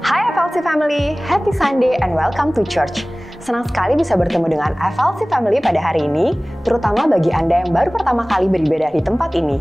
Hai FLC Family, Happy Sunday and welcome to church. Senang sekali bisa bertemu dengan FLC Family pada hari ini, terutama bagi Anda yang baru pertama kali beribadah di tempat ini.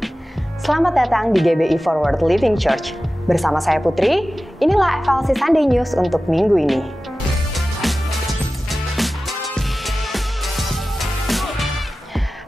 Selamat datang di GBI Forward Living Church. Bersama saya Putri, inilah FLC Sunday News untuk minggu ini.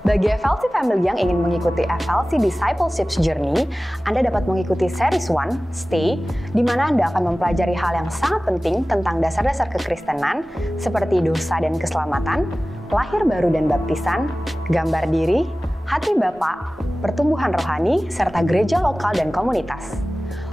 Bagi FLC Family yang ingin mengikuti FLC Discipleship Journey, Anda dapat mengikuti Series 1, Stay, di mana Anda akan mempelajari hal yang sangat penting tentang dasar-dasar kekristenan, seperti dosa dan keselamatan, lahir baru dan baptisan, gambar diri, hati Bapa, pertumbuhan rohani, serta gereja lokal dan komunitas.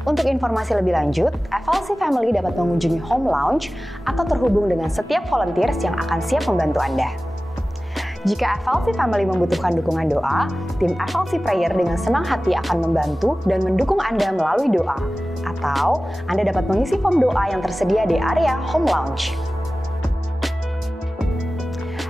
Untuk informasi lebih lanjut, FLC Family dapat mengunjungi Home Lounge atau terhubung dengan setiap volunteers yang akan siap membantu Anda. Jika FLC Family membutuhkan dukungan doa, tim FLC Prayer dengan senang hati akan membantu dan mendukung Anda melalui doa. Atau Anda dapat mengisi form doa yang tersedia di area Home Lounge.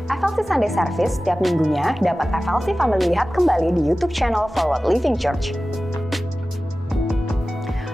FLC Sunday Service setiap minggunya dapat FLC Family lihat kembali di YouTube channel Forward Living Church.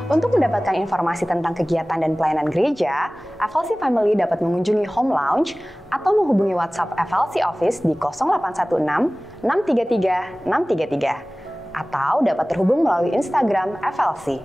Untuk mendapatkan informasi tentang kegiatan dan pelayanan gereja, FLC Family dapat mengunjungi Home Lounge atau menghubungi WhatsApp FLC Office di 0816 633 633 atau dapat terhubung melalui Instagram FLC.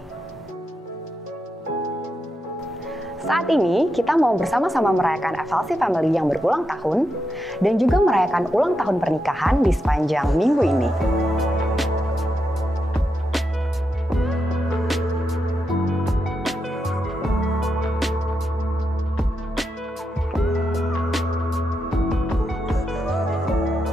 Saat ini, kita mau bersama-sama merayakan FLC Family yang berulang tahun dan juga merayakan ulang tahun pernikahan di sepanjang minggu ini.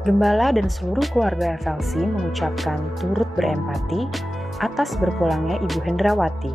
Gembala dan seluruh keluarga FLC mengucapkan turut berempati atas berpulangnya Ibu Hendrawati,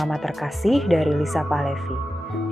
mama terkasih dari Lisa Palevi.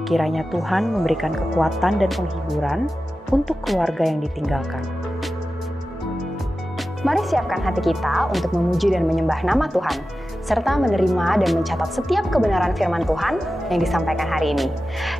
Kiranya Tuhan memberikan kekuatan dan penghiburan untuk keluarga yang ditinggalkan. Mari siapkan hati kita untuk memuji dan menyembah nama Tuhan, serta menerima dan mencatat setiap kebenaran firman Tuhan yang disampaikan hari ini.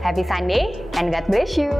Happy Sunday and God bless you!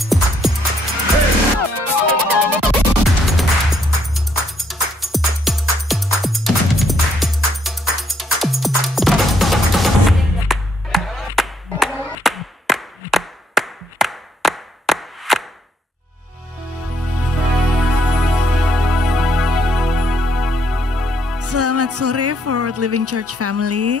Sore Forward Living Church Family.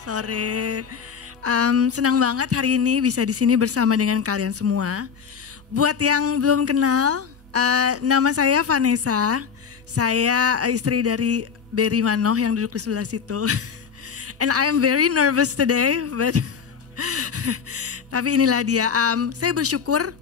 Sore. Senang banget hari ini bisa di sini bersama dengan kalian semua. Buat yang belum kenal, nama saya Vanessa. Saya istri dari Berry Manoh yang duduk di sebelah situ. And I am very nervous today, but tapi inilah dia. Saya bersyukur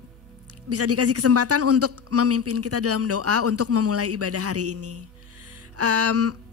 bisa dikasih kesempatan untuk memimpin kita dalam doa untuk memulai ibadah hari ini.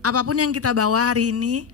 Apapun yang kita bawa hari ini,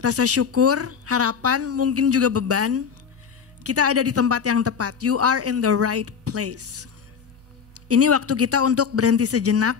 rasa syukur, harapan, mungkin juga beban, kita ada di tempat yang tepat. You are in the right place. Ini waktu kita untuk berhenti sejenak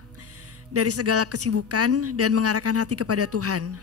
dari segala kesibukan dan mengarahkan hati kepada Tuhan.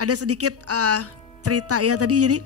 Ada sedikit cerita ya tadi, jadi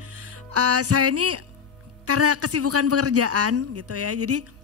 saya ini karena kesibukan pekerjaan gitu ya, jadi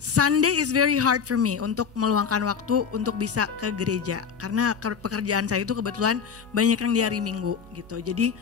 Sunday is very hard for me untuk meluangkan waktu untuk bisa ke gereja karena pekerjaan saya itu kebetulan banyak yang di hari Minggu gitu. Jadi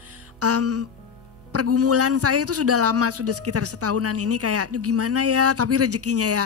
pergumulan saya itu sudah lama, sudah sekitar setahunan ini kayak gimana ya, tapi rezekinya ya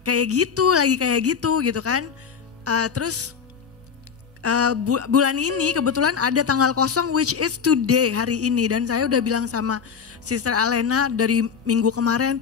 kayak gitu, lagi kayak gitu kan. Terus bulan ini kebetulan ada tanggal kosong, which is today, hari ini. Dan saya udah bilang sama Sister Alena dari minggu kemarin,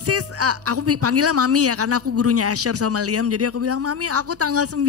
sis, aku panggilnya Mami ya karena aku gurunya Asher sama Liam. Jadi aku bilang, Mami, aku tanggal 9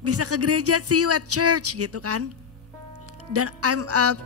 bisa ke gereja, see you at church gitu kan. Dan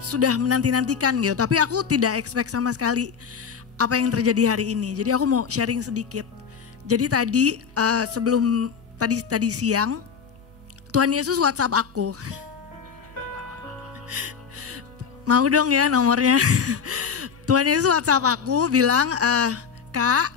sudah menanti-nantikan gitu. Tapi aku tidak expect sama sekali apa yang terjadi hari ini. Jadi aku mau sharing sedikit. Jadi tadi sebelum tadi siang, Tuhan Yesus WhatsApp aku. Mau dong ya nomornya. Tuhan Yesus WhatsApp aku bilang, Kak,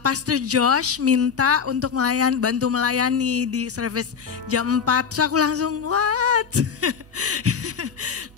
Pastor Josh minta untuk bantu melayani di service jam 4. Terus aku langsung, what?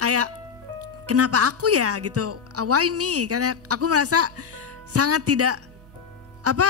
Kayak, kenapa aku ya gitu? Why me? Karena aku merasa sangat tidak,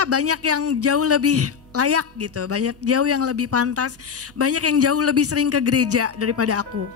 banyak yang jauh lebih layak gitu. Banyak jauh yang lebih pantas. Banyak yang jauh lebih sering ke gereja daripada aku.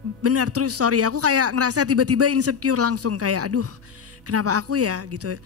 Benar, terus sorry, aku kayak ngerasa tiba-tiba insecure langsung kayak, aduh, kenapa aku ya gitu.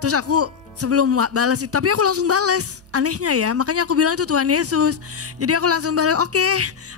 Terus aku sebelum balas itu, tapi aku langsung balas, anehnya ya, makanya aku bilang itu Tuhan Yesus. Jadi aku langsung balas, oke,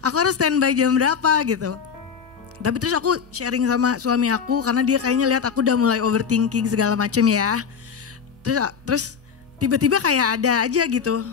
aku harus standby jam berapa gitu. Tapi terus aku sharing sama suami aku karena dia kayaknya lihat aku udah mulai overthinking segala macam ya. Terus tiba-tiba kayak ada aja gitu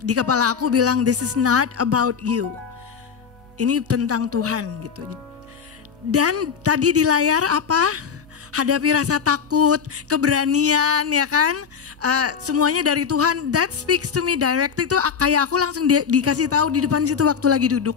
di kepala aku bilang, this is not about you. Ini tentang Tuhan gitu. Dan tadi di layar hadapi rasa takut, keberanian ya kan. Semuanya dari Tuhan. That speaks to me directly itu kayak aku langsung dikasih tahu di depan situ waktu lagi duduk.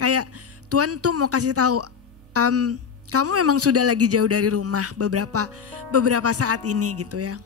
Kayak Tuhan tuh mau kasih tahu, kamu memang sudah lagi jauh dari rumah beberapa saat ini gitu ya.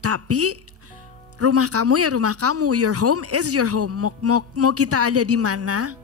Tapi rumah kamu ya rumah kamu, your home is your home. Mau kita ada di mana,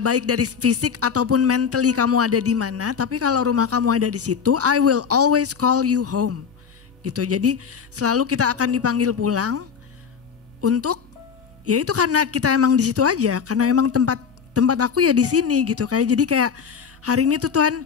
baik dari fisik ataupun mentally kamu ada di mana, tapi kalau rumah kamu ada di situ, I will always call you home. Gitu. Jadi selalu kita akan dipanggil pulang untuk, ya itu karena kita emang di situ aja, karena emang tempat aku ya di sini gitu. Kayak hari ini tuh Tuhan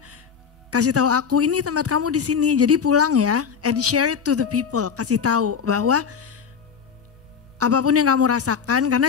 kasih tahu aku, ini tempat kamu di sini. Jadi pulang ya, and share it to the people. Kasih tahu bahwa apapun yang kamu rasakan, karena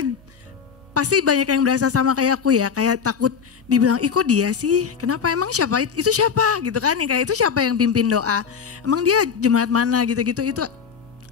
pasti banyak yang berasa sama kayak aku ya, kayak takut dibilang, ih kok dia sih, kenapa, emang siapa, itu siapa gitu kan, kayak itu siapa yang pimpin doa, emang dia jemaat mana gitu-gitu, itu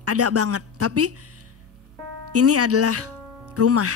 ada banget. Tapi ini adalah rumah,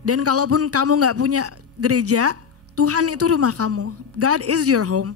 dan kalaupun kamu gak punya gereja, Tuhan itu rumah kamu. God is your home.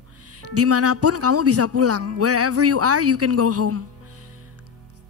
Dimanapun kamu bisa pulang, wherever you are you can go home.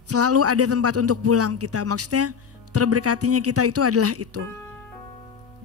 Selalu ada tempat untuk pulang kita, maksudnya terberkatinya kita itu adalah itu.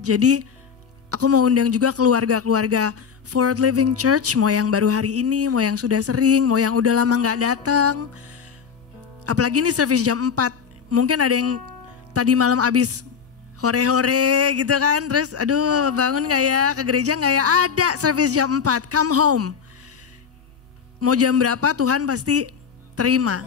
Jadi aku mau undang juga keluarga-keluarga Forward Living Church, mau yang baru hari ini, mau yang sudah sering, mau yang udah lama gak datang. Apalagi ini service jam 4, mungkin ada yang tadi malam abis hore-hore gitu kan, terus aduh bangun gak ya, ke gereja gak ya, ada service jam 4, come home. Mau jam berapa Tuhan pasti terima.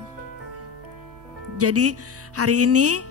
Jadi hari ini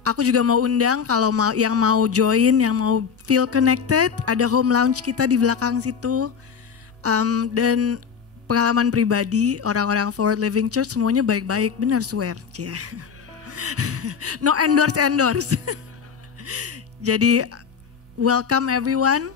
aku juga mau undang, kalau yang mau join, yang mau feel connected, ada home lounge kita di belakang situ. Dan pengalaman pribadi orang-orang Forward Living Church semuanya baik-baik, benar swear. Yeah. No endorse. Jadi welcome everyone,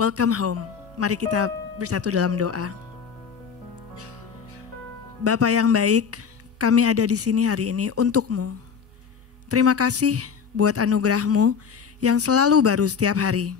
welcome home. Mari kita bersatu dalam doa. Bapa yang baik, kami ada di sini hari ini untukmu. Terima kasih buat anugerah-Mu yang selalu baru setiap hari.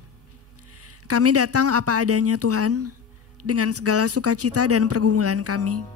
Kami datang apa adanya Tuhan, dengan segala sukacita dan pergumulan kami.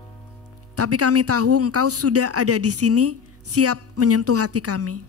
Tapi kami tahu Engkau sudah ada di sini, siap menyentuh hati kami.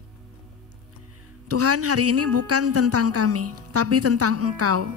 Tuhan, hari ini bukan tentang kami, tapi tentang Engkau.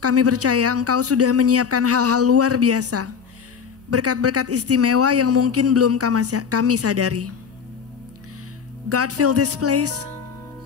Kami percaya Engkau sudah menyiapkan hal-hal luar biasa, berkat-berkat istimewa yang mungkin belum kami sadari. God, fill this place,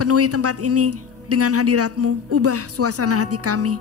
penuhi tempat ini dengan hadirat-Mu, ubah suasana hati kami,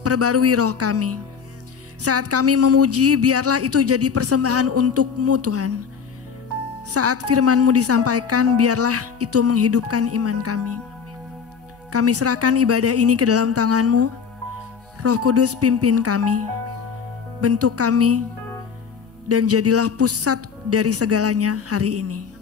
perbarui roh kami. Saat kami memuji, biarlah itu jadi persembahan untuk-Mu Tuhan. Saat firman-Mu disampaikan, biarlah itu menghidupkan iman kami. Kami serahkan ibadah ini ke dalam tangan-Mu. Roh Kudus pimpin kami, bentuk kami, dan jadilah pusat dari segalanya hari ini.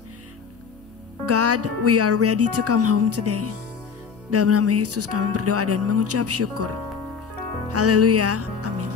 God, we are ready to come home today. Dalam nama Yesus kami berdoa dan mengucap syukur. Haleluya, amin.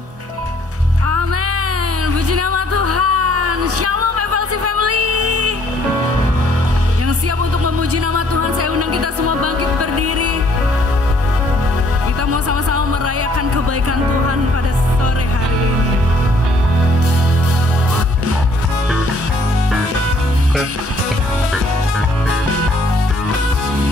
Amin, puji nama Tuhan. Shalom FLC Family. Yang siap untuk memuji nama Tuhan, saya undang kita semua bangkit berdiri. Kita mau sama-sama merayakan kebaikan Tuhan pada sore hari ini.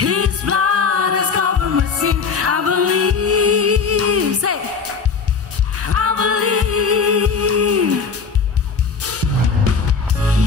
His blood has covered my sin. I believe. Say, I believe.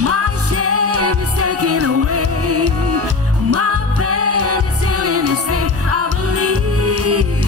My shame is taken away. My pain is healed in His name. I believe.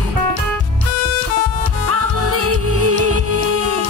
I believe.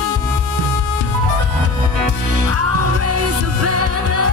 I'll raise the banner.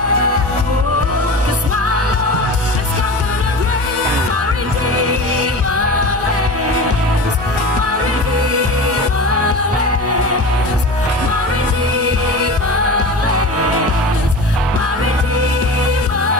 'Cause my Lord has conquered the grave. My Redeemer lives. My Redeemer lives. My Redeemer lives. My Redeemer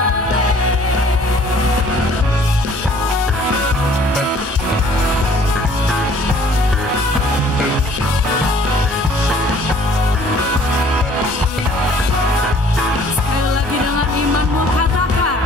Sekali lagi dengan imanmu katakan,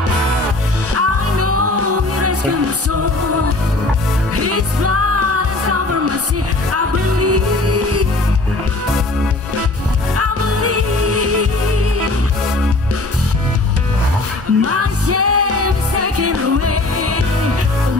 I know He rescued my soul. His blood has covered my sin. I believe. I believe. My shame is taken away.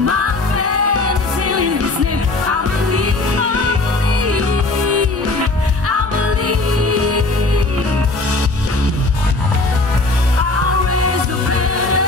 My pain is healed in His name. I believe. I believe. I'll raise the banner.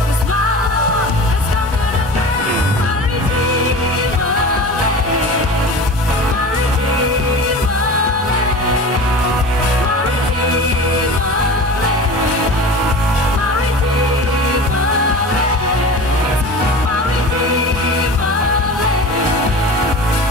'Cause my Lord has conquered the grave. My Redeemer lives. My Redeemer lives. My Redeemer lives. My Redeemer lives. My Redeemer lives.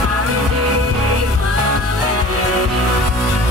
My Redeemer lives.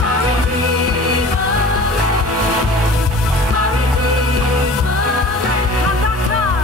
My Redeemer lives. My Redeemer lives. Katakan,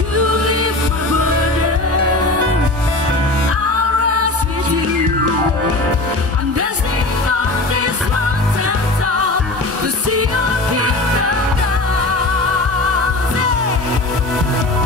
You lift my burden. I'll rest with You. I'm dancing on this mountain top to see Your kingdom come.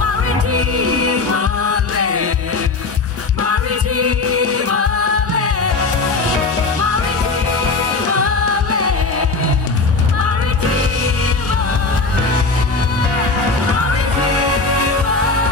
My Redeemer lives. My Redeemer lives. My Redeemer lives. My Redeemer lives. My Redeemer lives.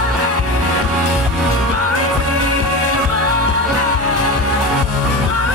My Redeemer lives. My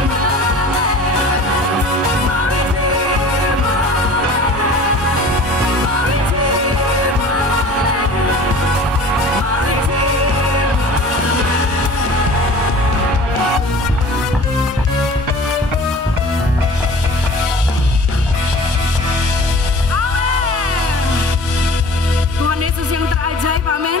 Tuhan Yesus yang terajaib, amin.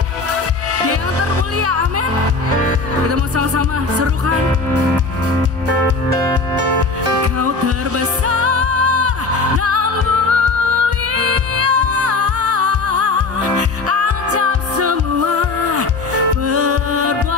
Dia yang termulia, amin. Kita mau sama-sama serukan. Kau terbesar dan mulia, ajaib semua perbuatanmu.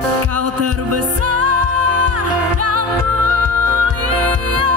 Kau terbesar dan mulia,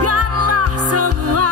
biarlah semua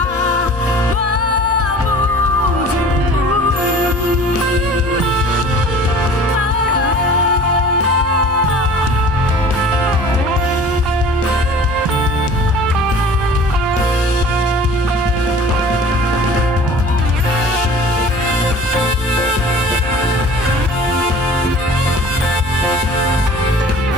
memuji-Mu.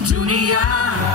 Dunia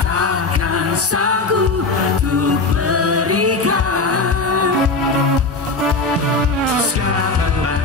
takkan sanggup untuk berikan segala beban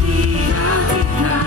di hatinya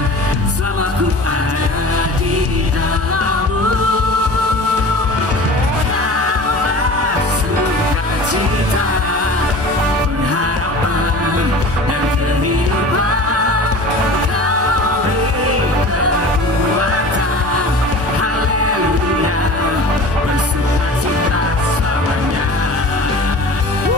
selama ku ada di dalammu. Kaulah sukacita, pengharapan dan kehidupan.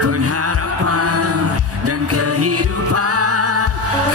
Pengharapan dan kehidupan,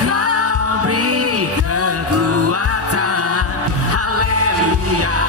Kau beri kekuatan. Haleluya,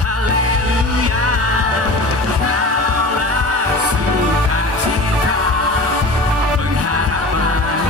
haleluya. Kaulah sukacita, pengharapan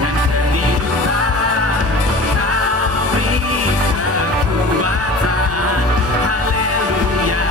dan kehidupan. Kau beri kekuatan. Haleluya,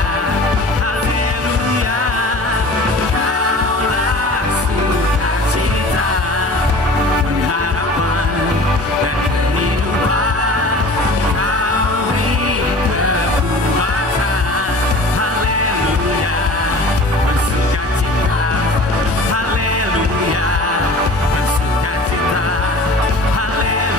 haleluya. Kaulah sukacita, pengharapan dan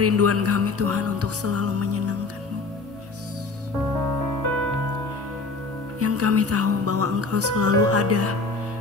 kerinduan kami Tuhan untuk selalu menyenangkan-Mu. Yang kami tahu bahwa Engkau selalu ada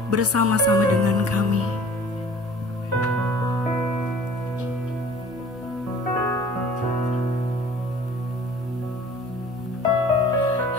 bersama-sama dengan kami.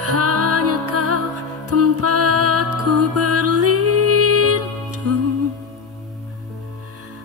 Hanya Kau tempatku berlindung,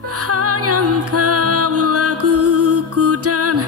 hanya Engkau laguku dan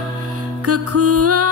kekuatanku.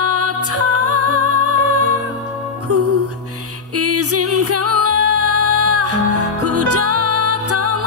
Izinkanlah ku datang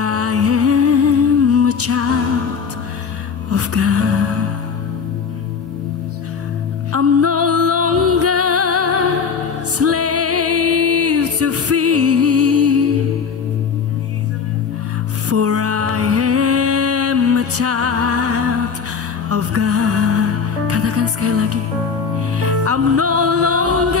I'm no longer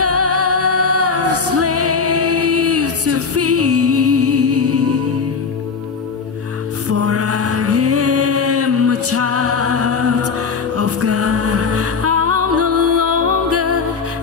slave to fear, for I am a child of God.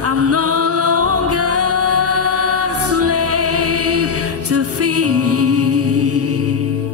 I'm no longer slave to fear,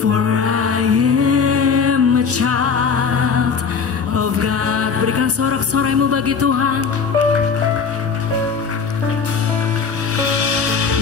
for I am a child of God. Berikan sorak-sorai-Mu bagi Tuhan.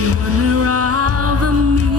You unravel me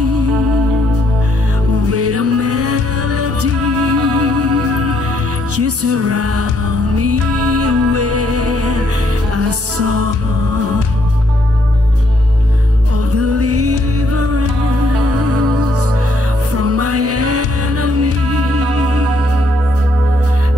with a melody. You surround me with a song of deliverance from my enemy,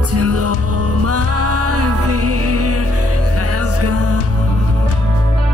till all my fear has gone.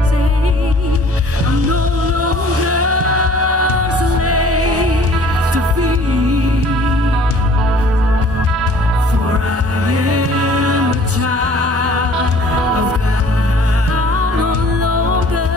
Say, I'm no longer slave to fear, for I am a child of God. I'm no longer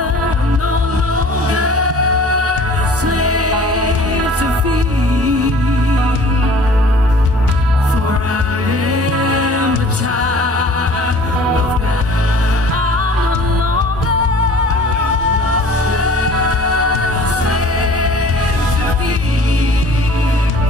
slave to fear, for I am a child of God. I'm no longer slave to fear,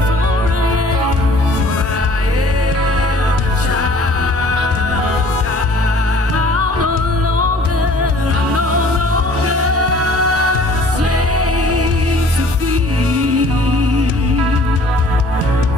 for I am a child of God. I'm no longer slave to fear,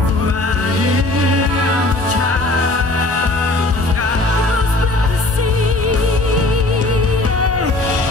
for I am a child of God.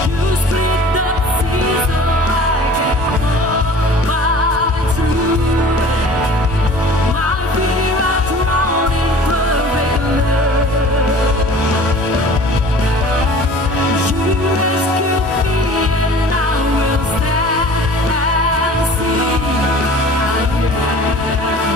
You split the sea, so I can walk by through. My fear I drown in perfect love. You rescued me, and I will stand and see. I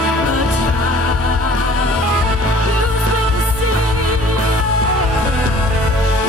am a child.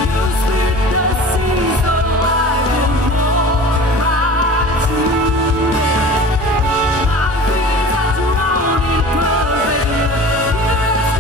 You split the sea, so I can walk by through. My fears are drowned in perfect love.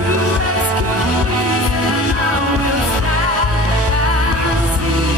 You rescued me, and I will stand and see.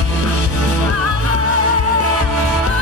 I am a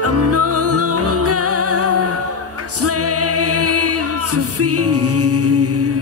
I'm no longer slave to fear,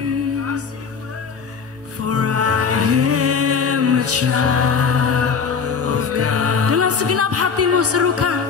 for I am a child of God. Dengan segenap hatimu serukan,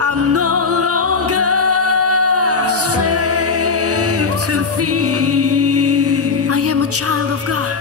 I'm no longer slave to fear. I am a child of God.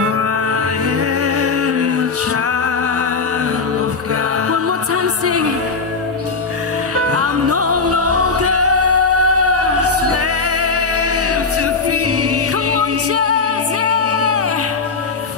For I am a child of God. One more time, sing it. I'm no longer slave to fear. Come on, church, yeah.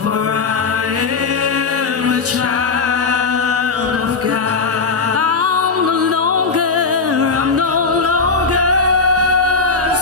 For I am a child of God. I'm no longer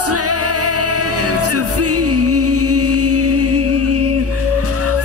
slave to fear.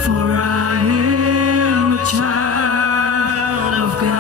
For I am a child of God.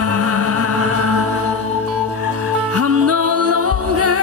I'm no longer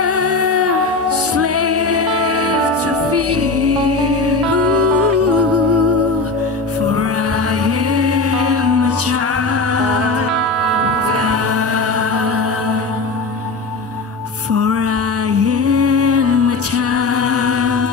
slave to fear. Ooh, for I am a child of God. For I am a child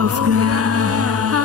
of God. I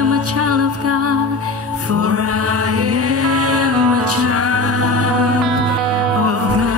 am a child of God. For I am a child of God.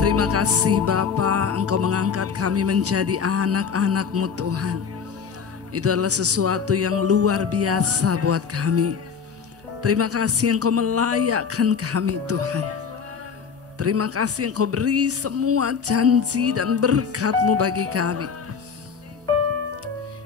Terima kasih Bapa, Engkau mengangkat kami menjadi anak-anak-Mu Tuhan. Itu adalah sesuatu yang luar biasa buat kami. Terima kasih Engkau melayakkan kami Tuhan. Terima kasih Engkau beri semua janji dan berkat-Mu bagi kami.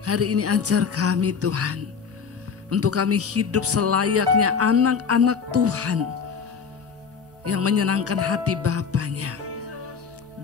Hari ini ajar kami Tuhan, untuk kami hidup selayaknya anak-anak Tuhan yang menyenangkan hati Bapanya.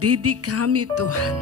Didik kami Tuhan,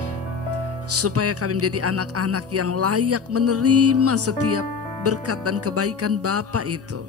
supaya kami menjadi anak-anak yang layak menerima setiap berkat dan kebaikan Bapa itu.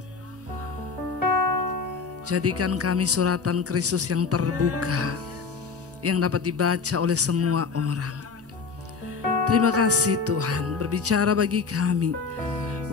Jadikan kami suratan Kristus yang terbuka, yang dapat dibaca oleh semua orang. Terima kasih Tuhan, berbicara bagi kami.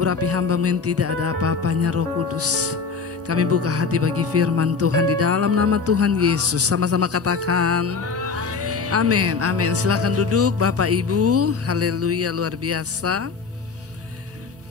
Urapi hamba-Mu yang tidak ada apa-apanya, Roh Kudus. Kami buka hati bagi firman Tuhan di dalam nama Tuhan Yesus. Sama-sama katakan amin, amin. Silakan duduk Bapak Ibu. Haleluya, luar biasa.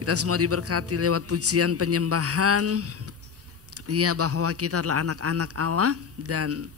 Kita semua diberkati lewat pujian penyembahan. Ya, bahwa kita adalah anak-anak Allah. Dan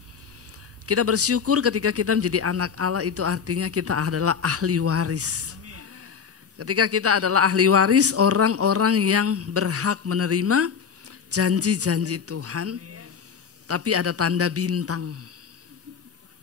kita bersyukur ketika kita menjadi anak Allah, itu artinya kita adalah ahli waris. Ketika kita adalah ahli waris, orang-orang yang berhak menerima janji-janji Tuhan. Tapi ada tanda bintang.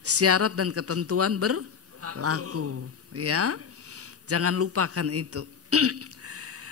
Syarat dan ketentuan berlaku, ya. Jangan lupakan itu.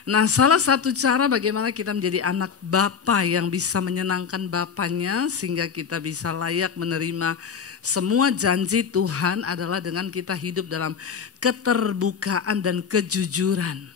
Nah, salah satu cara bagaimana kita menjadi anak Bapa yang bisa menyenangkan Bapanya sehingga kita bisa layak menerima semua janji Tuhan adalah dengan kita hidup dalam keterbukaan dan kejujuran.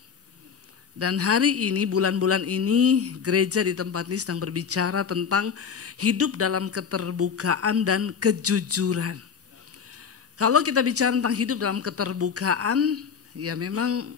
Dan hari ini, bulan-bulan ini, gereja di tempat ini sedang berbicara tentang hidup dalam keterbukaan dan kejujuran. Kalau kita bicara tentang hidup dalam keterbukaan, ya memang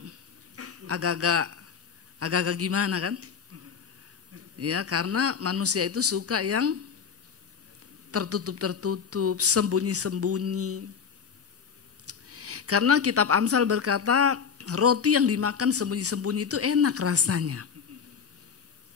agak-agak gimana kan? Ya, karena manusia itu suka yang tertutup-tertutup, sembunyi-sembunyi. Karena kitab Amsal berkata, roti yang dimakan sembunyi-sembunyi itu enak rasanya.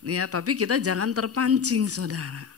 Ya, tapi kita jangan terpancing, saudara.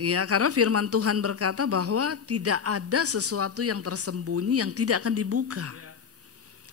Ya, karena firman Tuhan berkata bahwa tidak ada sesuatu yang tersembunyi yang tidak akan dibuka.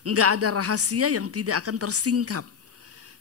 Enggak ada rahasia yang tidak akan tersingkap.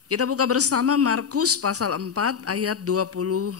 Kita buka bersama Markus pasal 4 ayat 21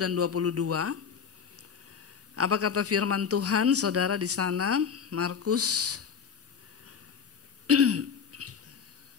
dan 22. Apa kata firman Tuhan, saudara di sana? Markus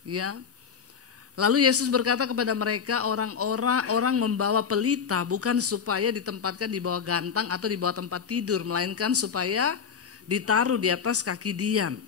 ya. Lalu Yesus berkata kepada mereka, orang membawa pelita bukan supaya ditempatkan di bawah gantang atau di bawah tempat tidur, melainkan supaya ditaruh di atas kaki dian.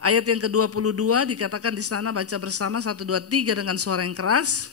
Ayat yang ke-22 dikatakan di sana, baca bersama 1, 2, 3 dengan suara yang keras.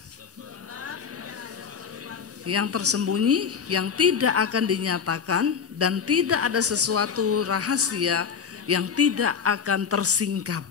Yang tersembunyi, yang tidak akan dinyatakan, dan tidak ada sesuatu rahasia yang tidak akan tersingkap.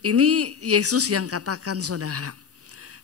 Ini Yesus yang katakan, saudara.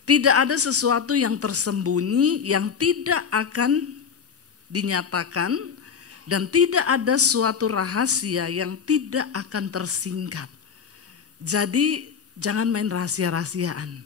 Tidak ada sesuatu yang tersembunyi yang tidak akan dinyatakan, dan tidak ada suatu rahasia yang tidak akan tersingkap. Jadi jangan main rahasia-rahasiaan.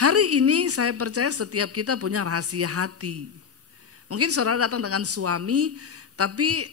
Hari ini saya percaya setiap kita punya rahasia hati. Mungkin saudara datang dengan suami, tapi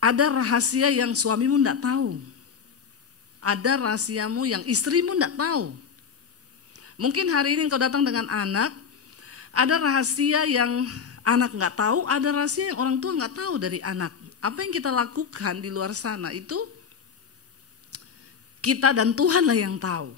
ada rahasia yang suamimu tidak tahu. Ada rahasiamu yang istrimu tidak tahu. Mungkin hari ini kau datang dengan anak, ada rahasia yang anak nggak tahu, ada rahasia yang orang tua nggak tahu dari anak. Apa yang kita lakukan di luar sana itu kita dan Tuhanlah yang tahu.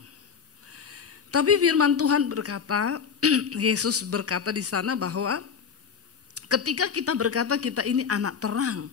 Tapi firman Tuhan berkata, Yesus berkata di sana bahwa ketika kita berkata kita ini anak terang,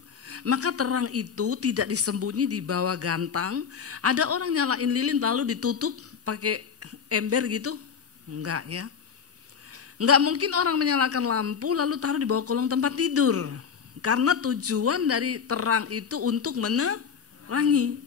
maka terang itu tidak disembunyi di bawah gantang. Ada orang nyalain lilin lalu ditutup pakai ember gitu? Enggak ya. Enggak mungkin orang menyalakan lampu lalu taruh di bawah kolong tempat tidur. Karena tujuan dari terang itu untuk menerangi.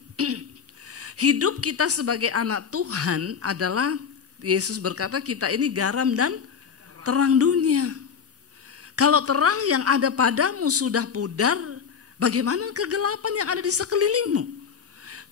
Hidup kita sebagai anak Tuhan adalah, Yesus berkata kita ini garam dan terang dunia. Kalau terang yang ada padamu sudah pudar, bagaimana kegelapan yang ada di sekelilingmu?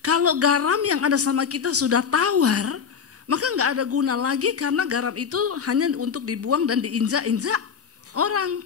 Kalau garam yang ada sama kita sudah tawar, maka nggak ada guna lagi karena garam itu hanya untuk dibuang dan diinjak-injak orang.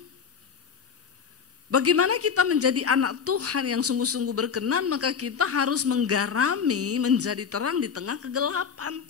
Bagaimana kita menjadi anak Tuhan yang sungguh-sungguh berkenan, maka kita harus menggarami menjadi terang di tengah kegelapan.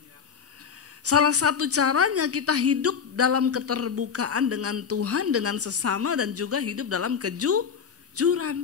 Salah satu caranya kita hidup dalam keterbukaan dengan Tuhan, dengan sesama, dan juga hidup dalam kejujuran.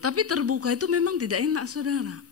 Tapi terbuka itu memang tidak enak, saudara.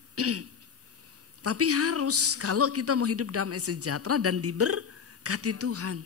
Tapi harus kalau kita mau hidup damai sejahtera dan diberkati Tuhan.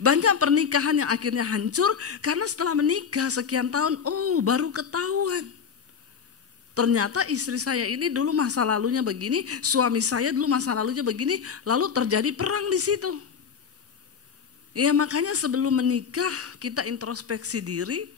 Banyak pernikahan yang akhirnya hancur karena setelah menikah sekian tahun, baru ketahuan. Ternyata istri saya ini dulu masa lalunya begini, suami saya dulu masa lalunya begini, lalu terjadi perang di situ. Ya makanya sebelum menikah kita introspeksi diri,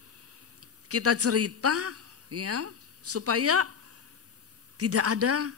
kita cerita ya supaya tidak ada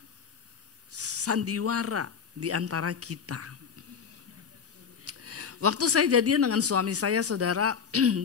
sandiwara di antara kita. Waktu saya jadian dengan suami saya, saudara,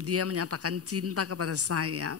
dia menyatakan cinta kepada saya.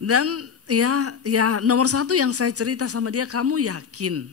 Dan ya nomor satu yang saya cerita sama dia, kamu yakin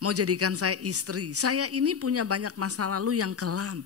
mau jadikan saya istri? Saya ini punya banyak masa lalu yang kelam.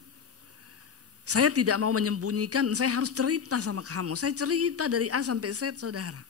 Saya tidak mau menyembunyikan, saya harus cerita sama kamu. Saya cerita dari A sampai Z, saudara.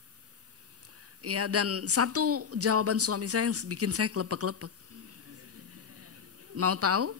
Ya, dan satu jawaban suami saya yang bikin saya kelepek-kelepek. Mau tahu?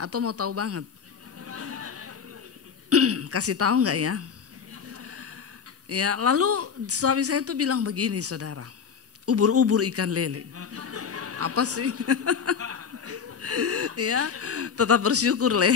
Atau mau tahu banget? Kasih tahu nggak ya? Ya, lalu suami saya tuh bilang begini, saudara. Ubur-ubur ikan lele. Apa sih? Ya, tetap bersyukur le.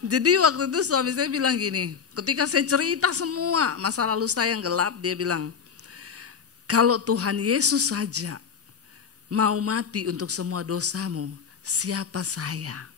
Jadi waktu itu suami saya bilang gini, ketika saya cerita semua masa lalu saya yang gelap, dia bilang, kalau Tuhan Yesus saja mau mati untuk semua dosamu, siapa saya?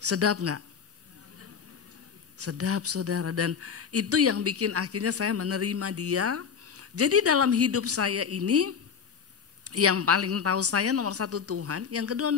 Sedap gak? Sedap, saudara. Dan itu yang bikin akhirnya saya menerima dia. Jadi dalam hidup saya ini, yang paling tahu saya nomor satu Tuhan, yang kedua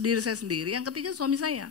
diri saya sendiri, yang ketiga suami saya.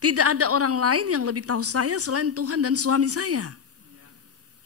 Tidak ada orang lain yang lebih tahu saya selain Tuhan dan suami saya.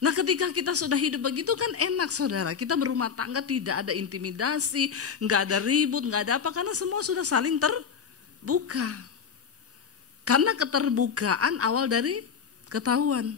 Nah ketika kita sudah hidup begitu kan enak, saudara. Kita berumah tangga tidak ada intimidasi, gak ada ribut, gak ada apa, karena semua sudah saling terbuka. Karena keterbukaan awal dari ketahuan.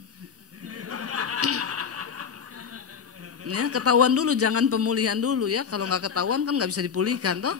Ya, ketahuan dulu, jangan pemulihan dulu ya. Kalau gak ketahuan kan gak bisa dipulihkan toh.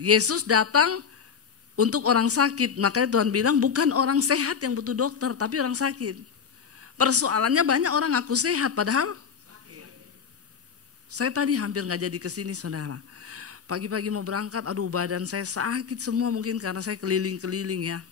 Yesus datang untuk orang sakit. Makanya Tuhan bilang bukan orang sehat yang butuh dokter, tapi orang sakit. Persoalannya banyak orang ngaku sehat padahal saya tadi hampir gak jadi kesini, saudara. Pagi-pagi mau berangkat, aduh badan saya sakit semua, mungkin karena saya keliling-keliling ya.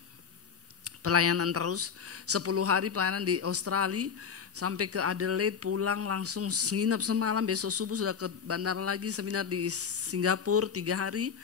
Pelayanan terus, 10 hari pelayanan di Australia, sampai ke Adelaide, pulang langsung nginep semalam, besok subuh sudah ke bandara lagi, seminar di Singapura 3 hari.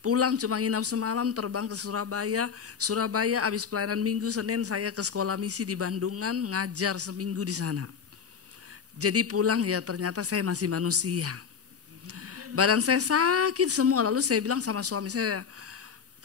Pulang cuma nginap semalam, terbang ke Surabaya. Surabaya habis pelayanan minggu, Senin saya ke sekolah misi di Bandungan, ngajar seminggu di sana. Jadi pulang ya ternyata saya masih manusia. Badan saya sakit semua, lalu saya bilang sama suami saya,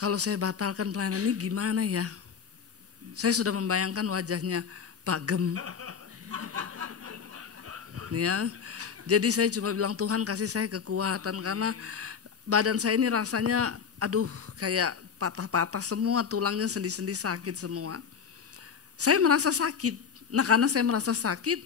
kalau saya batalkan pelayanan ini gimana ya? Saya sudah membayangkan wajahnya Pak Gem. Ya, jadi saya cuma bilang Tuhan kasih saya kekuatan, karena badan saya ini rasanya aduh kayak patah-patah semua, tulangnya sendi-sendi sakit semua. Saya merasa sakit. Nah karena saya merasa sakit,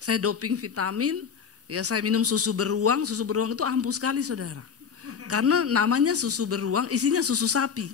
saya doping vitamin. Ya saya minum susu beruang itu ampuh sekali, saudara. Karena namanya susu beruang, isinya susu sapi.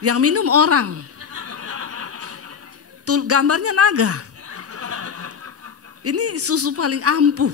Yang minum orang. Gambarnya naga. Ini susu paling ampuh.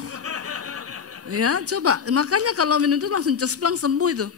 Ya coba, makanya kalau minum itu langsung cesplang sembuh itu.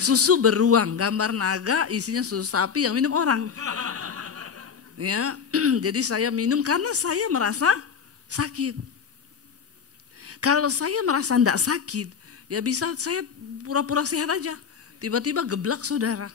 Susu beruang, gambar naga, isinya susu sapi, yang minum orang. Ya, jadi saya minum karena saya merasa sakit. Kalau saya merasa tidak sakit, ya bisa saya pura-pura sehat aja. Tiba-tiba geblak, saudara.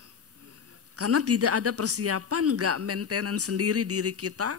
Karena tidak ada persiapan, gak maintenance sendiri diri kita.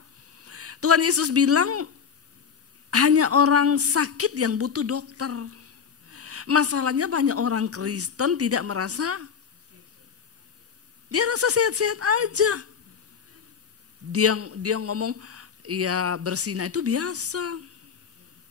Tuhan Yesus bilang, hanya orang sakit yang butuh dokter. Masalahnya banyak orang Kristen tidak merasa, dia rasa sehat-sehat aja. Dia ngomong, ya berzina itu biasa.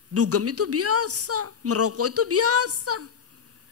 Dugem itu biasa, merokok itu biasa,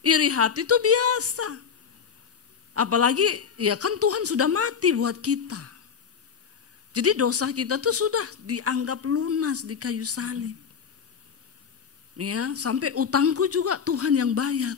iri hati itu biasa. Apalagi ya kan Tuhan sudah mati buat kita. Jadi dosa kita tuh sudah dianggap lunas di kayu salib. Ya, sampai utangku juga Tuhan yang bayar.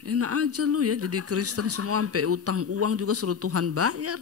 Enak aja lu ya jadi Kristen semua sampai utang uang juga suruh Tuhan bayar.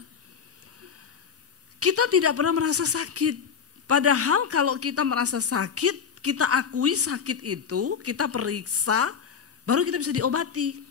Kita tidak pernah merasa sakit. Padahal kalau kita merasa sakit, kita akui sakit itu, kita periksa, baru kita bisa diobati.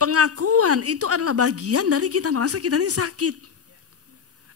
Pengakuan itu adalah bagian dari kita merasa kita ini sakit.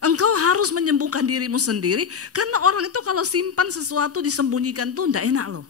Engkau harus menyembuhkan dirimu sendiri, karena orang itu kalau simpan sesuatu disembunyikan tuh enggak enak loh.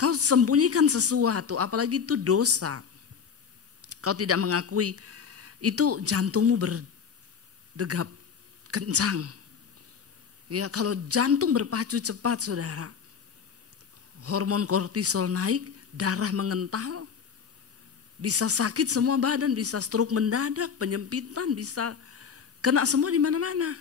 Kau sembunyikan sesuatu, apalagi itu dosa. Kau tidak mengakui, itu jantungmu berdegap kencang. Ya, kalau jantung berpacu cepat, saudara, hormon kortisol naik, darah mengental, bisa sakit semua badan, bisa stroke mendadak, penyempitan, bisa kena semua di mana-mana.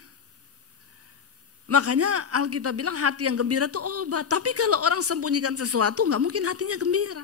Makanya Alkitab bilang hati yang gembira itu obat. Tapi kalau orang sembunyikan sesuatu, nggak mungkin hatinya gembira.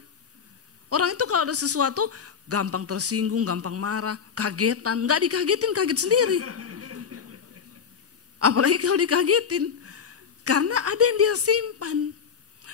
Orang itu kalau ada sesuatu, gampang tersinggung, gampang marah, kagetan, nggak dikagetin, kaget sendiri. Apalagi kalau dikagetin, karena ada yang dia simpan.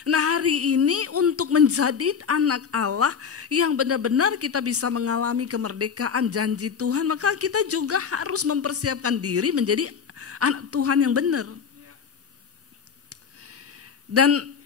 Nah, hari ini untuk menjadi anak Allah yang benar-benar kita bisa mengalami kemerdekaan janji Tuhan, maka kita juga harus mempersiapkan diri menjadi anak Tuhan yang benar. Dan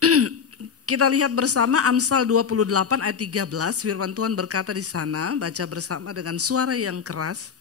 kita lihat bersama Amsal 28 ayat 13, firman Tuhan berkata di sana, baca bersama dengan suara yang keras.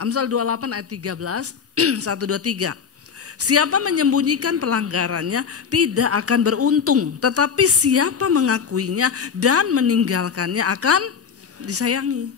Amsal 28 ayat 13, 1, 2, 3. Siapa menyembunyikan pelanggarannya tidak akan beruntung, tetapi siapa mengakuinya dan meninggalkannya akan disayangi.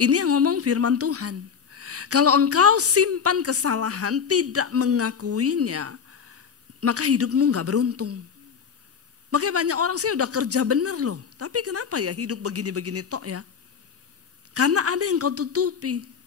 Ini yang ngomong firman Tuhan. Kalau engkau simpan kesalahan, tidak mengakuinya, maka hidupmu gak beruntung. Makanya banyak orang sih udah kerja bener loh, tapi kenapa ya hidup begini-begini tok ya? Karena ada yang kau tutupi.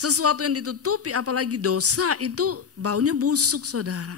Sesuatu yang ditutupi, apalagi dosa, itu baunya busuk, saudara.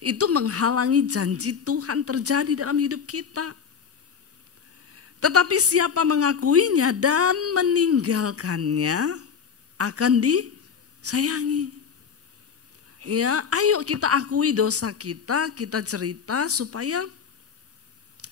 Itu menghalangi janji Tuhan terjadi dalam hidup kita. Tetapi siapa mengakuinya dan meninggalkannya akan disayangi. Ya, ayo kita akui dosa kita, kita cerita supaya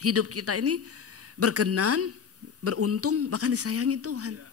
hidup kita ini berkenan, beruntung, bahkan disayangi Tuhan.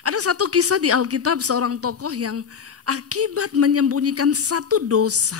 Ada satu kisah di Alkitab, seorang tokoh yang akibat menyembunyikan satu dosa,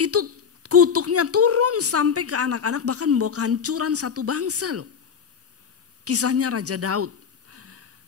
itu kutuknya turun sampai ke anak-anak, bahkan membawa kehancuran satu bangsa loh. Kisahnya Raja Daud.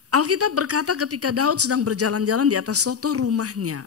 Alkitab berkata ketika Daud sedang berjalan-jalan di atas soto rumahnya,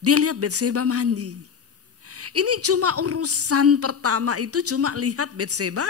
dia lihat Batseba mandi. Ini cuma urusan pertama itu cuma lihat Batseba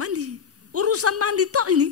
mandi. Urusan mandi tok ini.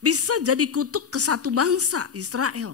Bisa jadi kutuk ke satu bangsa, Israel.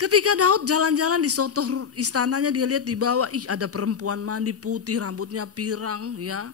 Ketika Daud jalan-jalan di soto istananya, dia lihat di bawah, ada perempuan mandi putih, rambutnya pirang, ya,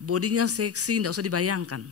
bodinya seksi, nggak usah dibayangkan.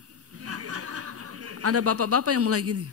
Ada bapak-bapak yang mulai gini.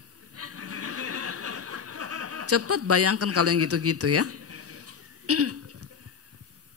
Cepat bayangkan kalau yang gitu-gitu ya.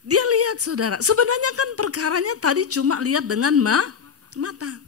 Dia lihat, saudara, sebenarnya kan perkaranya tadi cuma lihat dengan mata.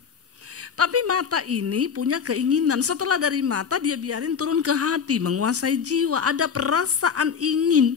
Tapi mata ini punya keinginan. Setelah dari mata dia biarin turun ke hati, menguasai jiwa. Ada perasaan ingin.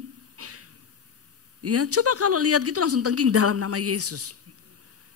Ya, coba kalau lihat gitu langsung tengking dalam nama Yesus.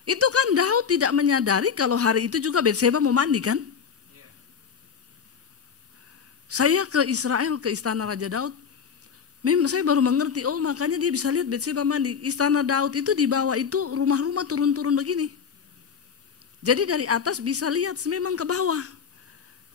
Itu kan Daud tidak menyadari kalau hari itu juga Batseba mau mandi kan? Saya ke Israel, ke istana Raja Daud. Memang saya baru mengerti, oh makanya dia bisa lihat Batseba mandi. Istana Daud itu di bawah itu rumah-rumah turun-turun begini. Jadi dari atas bisa lihat memang ke bawah.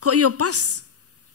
Kok iya pas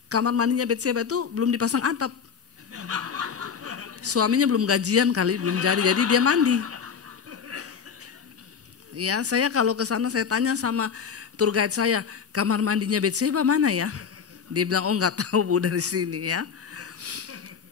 kamar mandinya Batseba itu belum dipasang atap. Suaminya belum gajian kali, belum jadi dia mandi. Ya, saya kalau ke sana saya tanya sama tour guide saya, kamar mandinya Batseba mana ya? Dia bilang, oh nggak tahu Bu dari sini ya.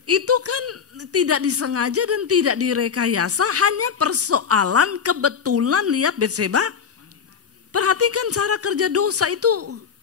Itu kan tidak disengaja dan tidak direkayasa, hanya persoalan kebetulan lihat Batseba. Perhatikan cara kerja dosa itu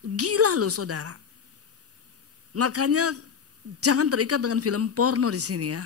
gila loh, saudara. Makanya jangan terikat dengan film porno di sini ya.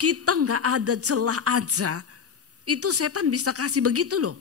Kita nggak ada celah aja, itu setan bisa kasih begitu loh.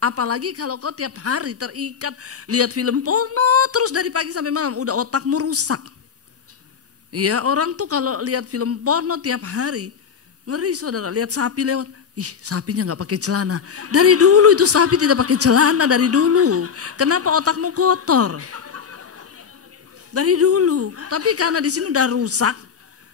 Apalagi kalau kau tiap hari terikat lihat film porno terus dari pagi sampai malam, udah otakmu rusak. Ya, orang tuh kalau lihat film porno tiap hari, ngeri saudara. Lihat sapi lewat, ih sapinya nggak pakai celana. Dari dulu itu sapi tidak pakai celana dari dulu. Kenapa otakmu kotor? Dari dulu. Tapi karena di sini udah rusak.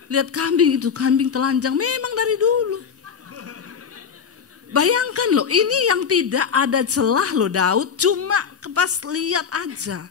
Lihat kambing itu, kambing telanjang, memang dari dulu. Bayangkan loh, ini yang tidak ada celah loh Daud, cuma pas lihat aja.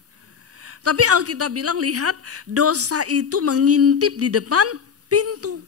Tapi Alkitab bilang, lihat dosa itu mengintip di depan pintu.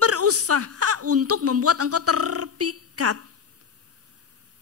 Berusaha untuk membuat engkau terpikat.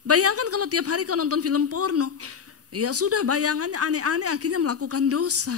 Bayangkan kalau tiap hari kau nonton film porno, ya sudah bayangannya aneh-aneh, akhirnya melakukan dosa.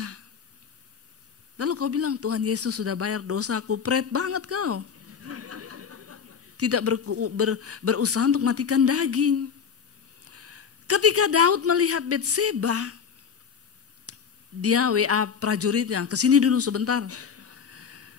Lalu kau bilang, Tuhan Yesus sudah bayar dosaku, pret banget kau. Tidak berusaha untuk matikan daging. Ketika Daud melihat Betseba, dia WA prajuritnya, kesini dulu sebentar.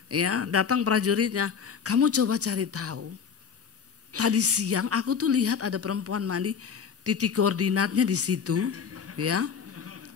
Ya, datang prajuritnya, kamu coba cari tahu. Tadi siang aku tuh lihat ada perempuan mandi, titik koordinatnya di situ, ya.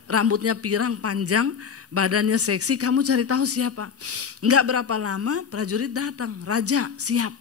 Rambutnya pirang panjang, badannya seksi, kamu cari tahu siapa. Enggak berapa lama prajurit datang, raja siap.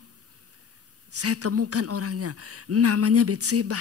Saya temukan orangnya, namanya Betseba.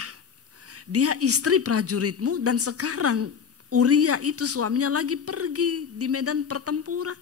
Dia istri prajuritmu dan sekarang Uria itu suaminya lagi pergi di medan pertempuran.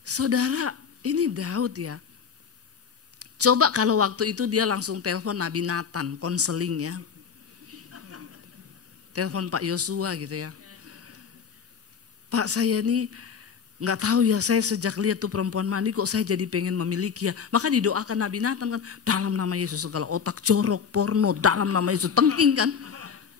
Saudara, ini Daud ya. Coba kalau waktu itu dia langsung telepon Nabi Nathan, konseling ya. Telepon Pak Yosua gitu ya. Pak, saya ini nggak tahu ya, saya sejak lihat tuh perempuan mandi kok saya jadi pengen memiliki ya. Maka didoakan Nabi Nathan kan, dalam nama Yesus segala otak jorok porno, dalam nama Yesus tengking kan.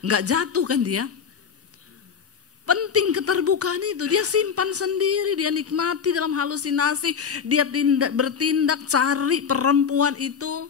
Nggak jatuh kan dia. Penting keterbukaan itu, dia simpan sendiri, dia nikmati dalam halusinasi, dia bertindak cari perempuan itu.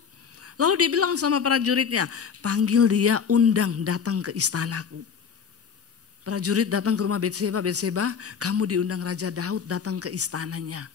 Lalu dia bilang sama prajuritnya, panggil dia, undang datang ke istanaku. Prajurit datang ke rumah Betseba, Betseba, kamu diundang Raja Daud datang ke istananya.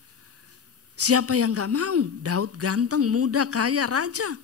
Siapa yang gak mau? Daud ganteng, muda, kaya, raja.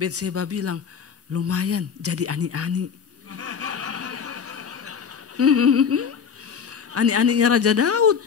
Betseba bilang, lumayan jadi ani-ani. Ani-aninya Raja Daud.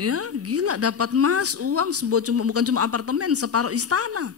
Ya, gila, dapat emas, uang, bukan cuma apartemen, separuh istana.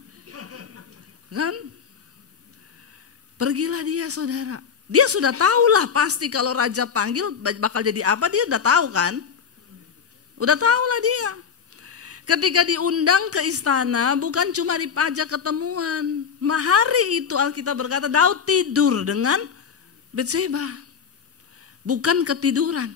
Kan? Pergilah dia saudara. Dia sudah tahu lah pasti kalau raja panggil bakal jadi apa, dia udah tahu kan. Udah tahu lah dia. Ketika diundang ke istana bukan cuma dipajak ketemuan. Hari itu Alkitab berkata Daud tidur dengan Betseba. Bukan ketiduran.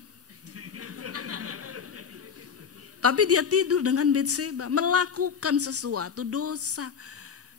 Tapi dia tidur dengan Betseba, melakukan sesuatu dosa.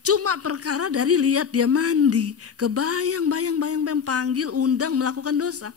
Cuma perkara dari lihat dia mandi, kebayang panggil, undang, melakukan dosa.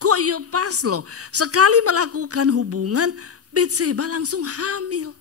Kok iya pas loh, sekali melakukan hubungan, Betseba langsung hamil.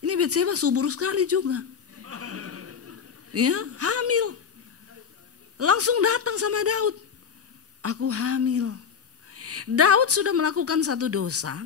Ini Betseba subur sekali juga. Ya, hamil. Langsung datang sama Daud. Aku hamil. Daud sudah melakukan satu dosa,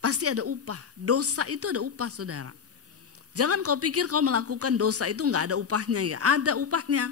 pasti ada upah. Dosa itu ada upah saudara. Jangan kau pikir kau melakukan dosa itu gak ada upahnya ya, ada upahnya.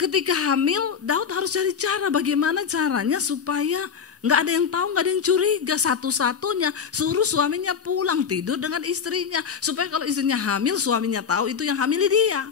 Ketika hamil, Daud harus cari cara, bagaimana caranya supaya gak ada yang tahu, gak ada yang curiga. Satu-satunya suruh suaminya pulang tidur dengan istrinya, supaya kalau istrinya hamil, suaminya tahu itu yang hamili dia.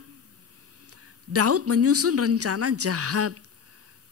Daud menyusun rencana jahat,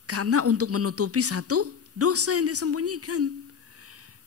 karena untuk menutupi satu dosa yang disembunyikan.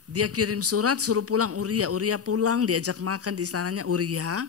Dia kirim surat suruh pulang Uria. Uria pulang, diajak makan di istananya. Uria,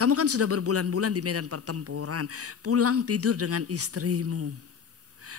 kamu kan sudah berbulan-bulan di medan pertempuran, pulang tidur dengan istrimu.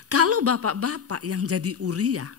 Kalau bapak-bapak yang jadi Uria,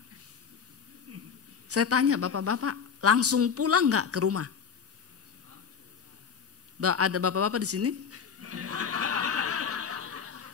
saya tanya bapak-bapak langsung pulang gak ke rumah? Ada bapak-bapak di sini?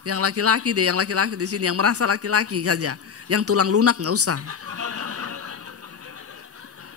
Yang laki-laki deh, yang laki-laki di sini, yang merasa laki-laki saja, yang tulang lunak nggak usah.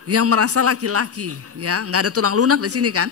Yang merasa laki-laki, ya, nggak ada tulang lunak di sini kan?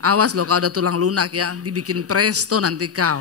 Awas loh kalau ada tulang lunak ya, dibikin presto nanti kau.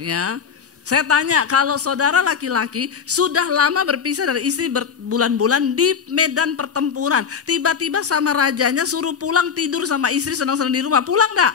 Ya, saya tanya kalau saudara laki-laki sudah lama berpisah dari istri berbulan-bulan di medan pertempuran, tiba-tiba sama rajanya suruh pulang tidur sama istri senang-senang di rumah, pulang nggak?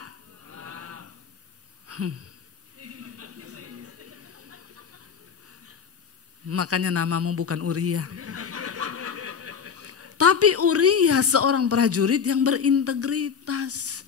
Makanya namamu bukan Uria. Tapi Uria seorang prajurit yang berintegritas.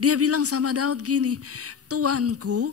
Dia bilang sama Daud gini, Tuanku,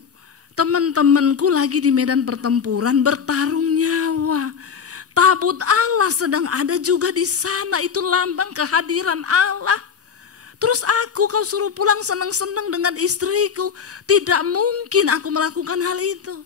teman-temanku lagi di medan pertempuran bertarung nyawa. Tabut Allah sedang ada juga di sana, itu lambang kehadiran Allah. Terus kau suruh pulang senang-senang dengan istriku. Tidak mungkin aku melakukan hal itu.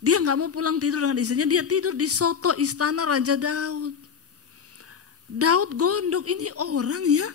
Dia gak mau pulang tidur dengan istrinya, dia tidur di soto istana Raja Daud. Daud gondok, ini orang ya.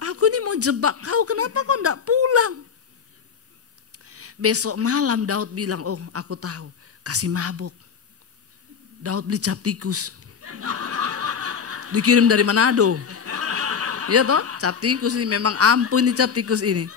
Aku ini mau jebak kau, kenapa kau gak pulang? Besok malam Daud bilang, oh aku tahu, kasih mabuk. Daud beli cap tikus. Dikirim dari Manado. Iya toh, cap tikus ini memang ampun nih cap tikus ini.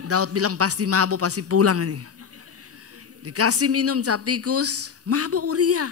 Daud bilang pasti mabuk, pasti pulang ini. Dikasih minum cap tikus, mabuk Uria.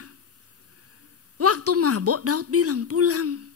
Waktu mabuk Daud bilang pulang.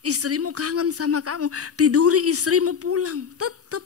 Istrimu kangen sama kamu, tiduri istrimu pulang. Tetap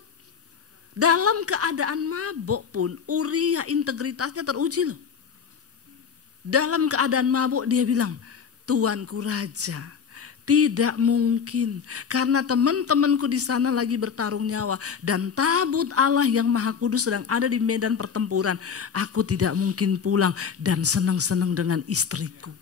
dalam keadaan mabuk pun Uria integritasnya teruji loh. Dalam keadaan mabuk dia bilang, Tuanku Raja, tidak mungkin karena teman-temanku di sana lagi bertarung nyawa dan tabut Allah yang Maha Kudus sedang ada di medan pertempuran. Aku tidak mungkin pulang dan senang-senang dengan istriku.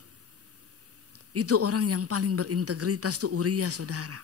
Itu orang yang paling berintegritas tuh Uria, saudara.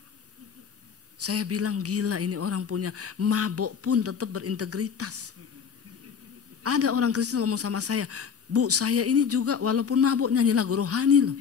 Saya bilang gila ini orang punya mabok pun tetap berintegritas. Ada orang Kristen ngomong sama saya, Bu, saya ini juga walaupun mabok nyanyi lagu rohani loh.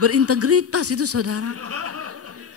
Berintegritas itu saudara.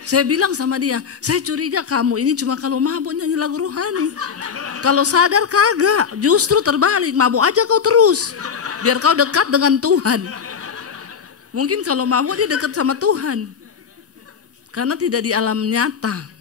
Saya bilang sama dia, saya curiga kamu ini cuma kalau mabok nyanyi lagu rohani. Kalau sadar kagak, justru terbalik, mabok aja kau terus. Biar kau dekat dengan Tuhan. Mungkin kalau mabuk dia dekat sama Tuhan. Karena tidak di alam nyata.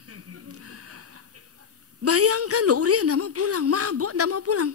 Bayangkan loh, Uria gak mau pulang, mabuk gak mau pulang.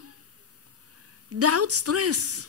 Daud stres.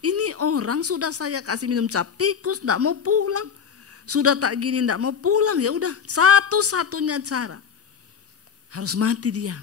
Ini orang sudah saya kasih minum cap tikus, gak mau pulang. Sudah tak gini gak mau pulang, ya udah satu-satunya cara. Harus mati dia.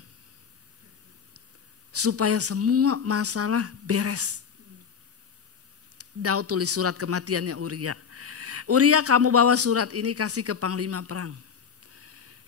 Supaya semua masalah beres. Daud tulis surat kematiannya Uria. Uria, kamu bawa surat ini kasih ke panglima perang.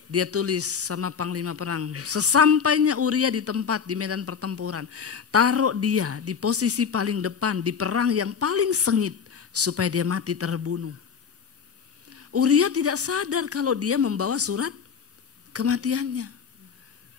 Dia tulis sama panglima perang. Sesampainya Uria di tempat di medan pertempuran, taruh dia di posisi paling depan di perang yang paling sengit supaya dia mati terbunuh. Uria tidak sadar kalau dia membawa surat kematiannya.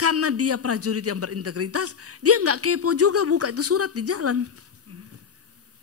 Karena dia prajurit yang berintegritas, dia nggak kepo juga buka itu surat di jalan.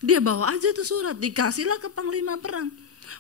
Dia bawa aja itu surat, dikasihlah ke panglima perang.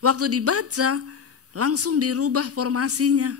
Waktu dibaca, langsung dirubah formasinya.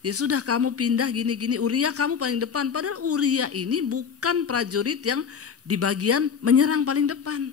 Ya sudah kamu pindah gini-gini, Uria kamu paling depan. Padahal Uria ini bukan prajurit yang di bagian menyerang paling depan.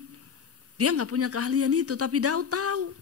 Dia gak punya keahlian itu, tapi Daud tahu.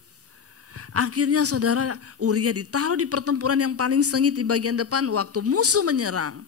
Akhirnya saudara, Uria ditaruh di pertempuran yang paling sengit di bagian depan. Waktu musuh menyerang,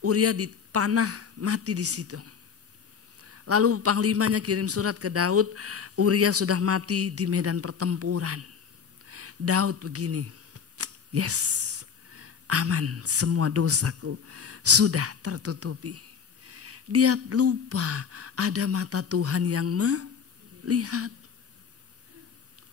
Uria dipanah mati di situ. Lalu panglimanya kirim surat ke Daud, Uria sudah mati di medan pertempuran. Daud begini, yes, aman, semua dosaku sudah tertutupi. Dia lupa ada mata Tuhan yang melihat.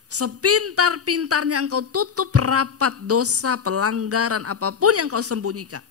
Sepintar-pintarnya engkau tutup rapat dosa, pelanggaran, apapun yang kau sembunyikan.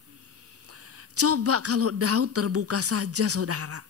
Coba kalau Daud terbuka saja saudara,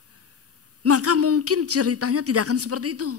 maka mungkin ceritanya tidak akan seperti itu.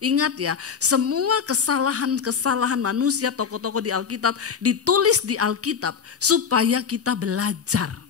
Ingat ya, semua kesalahan-kesalahan manusia, tokoh-tokoh di Alkitab ditulis di Alkitab supaya kita belajar,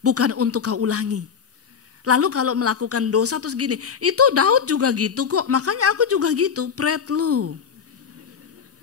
bukan untuk kau ulangi. Lalu kalau melakukan dosa terus gini, itu Daud juga gitu kok, makanya aku juga gitu. Pret lu.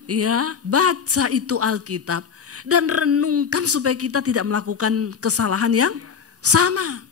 Ya, baca itu Alkitab dan renungkan supaya kita tidak melakukan kesalahan yang sama.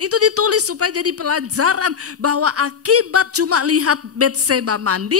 Itu ditulis supaya jadi pelajaran bahwa akibat cuma lihat Betseba mandi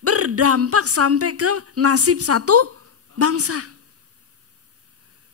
berdampak sampai ke nasib satu bangsa.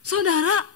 Saudara,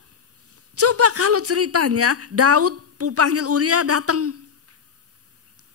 coba kalau ceritanya Daud panggil Uria datang.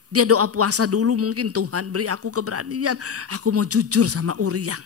Dia doa puasa dulu, mungkin Tuhan beri aku keberanian, aku mau jujur sama Uria.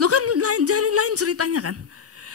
Lu kan lain ceritanya kan.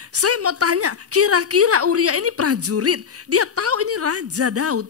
Saya mau tanya, kira-kira Uria ini prajurit, dia tahu ini Raja Daud.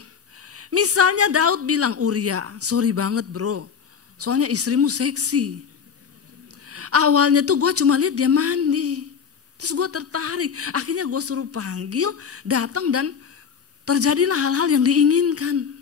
Misalnya Daud bilang, Uria, sorry banget bro, soalnya istrimu seksi. Awalnya tuh gue cuma lihat dia mandi, terus gue tertarik. Akhirnya gue suruh panggil, datang dan terjadilah hal-hal yang diinginkan.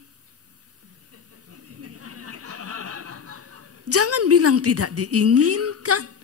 Jangan bilang tidak diinginkan.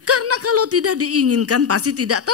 Karena kalau tidak diinginkan pasti tidak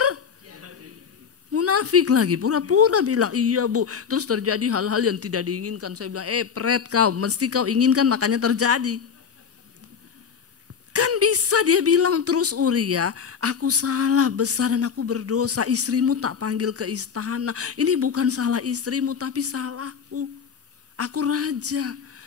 munafik lagi, pura-pura bilang iya bu, terus terjadi hal-hal yang tidak diinginkan. Saya bilang pret kau, mesti kau inginkan makanya terjadi. Kan bisa dia bilang terus Uria, aku salah besar dan aku berdosa, istrimu tak panggil ke istana. Ini bukan salah istrimu tapi salahku, aku raja.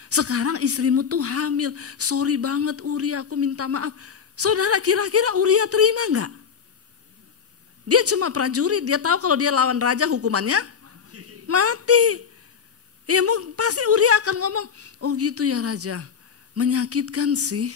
Sekarang istrimu tuh hamil, sorry banget Uria, aku minta maaf. Saudara, kira-kira Uria terima enggak? Dia cuma prajurit, dia tahu kalau dia lawan raja hukumannya mati. Ya pasti Uria akan ngomong, oh gitu ya raja, menyakitkan sih.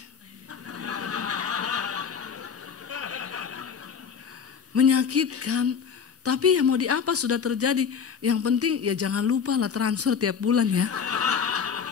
Menyakitkan, tapi ya mau di apa sudah terjadi. Yang penting ya jangan lupa lah transfer tiap bulan ya.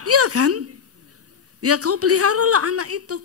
Iya kan? Ya kau peliharalah anak itu.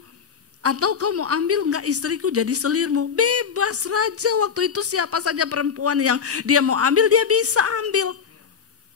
Atau kau mau ambil enggak istriku jadi selirmu. Bebas raja, waktu itu siapa saja perempuan yang dia mau ambil dia bisa ambil.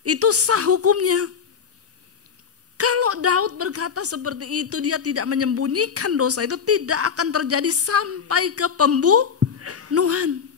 Itu sah hukumnya. Kalau Daud berkata seperti itu, dia tidak menyembunyikan dosa itu, tidak akan terjadi sampai ke pembunuhan.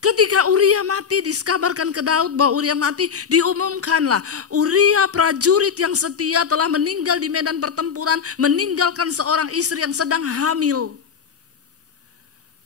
Ketika Uria mati, dikabarkan ke Daud bahwa Uria mati, diumumkanlah Uria prajurit yang setia telah meninggal di medan pertempuran, meninggalkan seorang istri yang sedang hamil.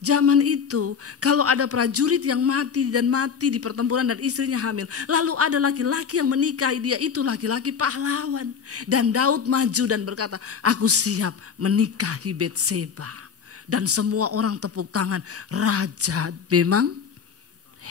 Zaman itu, kalau ada prajurit yang mati di pertempuran dan istrinya hamil, lalu ada laki-laki yang menikahi dia, itu laki-laki pahlawan. Dan Daud maju dan berkata, aku siap menikahi Betseba. Dan semua orang tepuk tangan, raja memang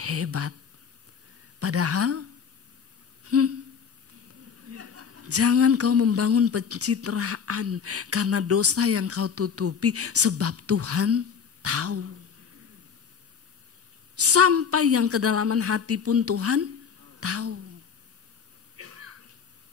hebat. Padahal jangan kau membangun pencitraan karena dosa yang kau tutupi, sebab Tuhan tahu. Sampai yang kedalaman hati pun Tuhan tahu.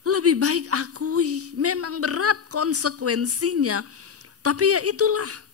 Lebih baik akui, memang berat konsekuensinya, tapi ya itulah.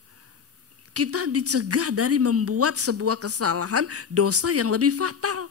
Kita dicegah dari membuat sebuah kesalahan, dosa yang lebih fatal.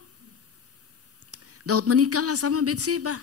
Daud menikahlah sama Betseba.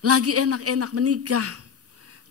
Lagi enak-enak menikah,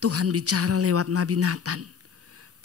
Tuhan bicara lewat Nabi Nathan.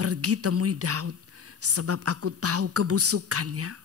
Pergi temui Daud, sebab aku tahu kebusukannya.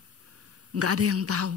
Enggak ada yang tahu,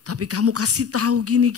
tapi kamu kasih tahu gini.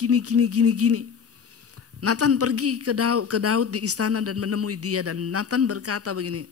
Nathan pergi ke Daud di istana dan menemui dia. Dan Nathan berkata begini,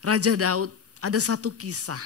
Raja Daud, ada satu kisah.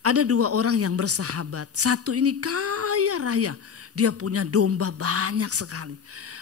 Ada dua orang yang bersahabat. Satu ini kaya raya. Dia punya domba banyak sekali.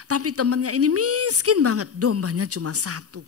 Tapi temannya ini miskin banget. Dombanya cuma satu.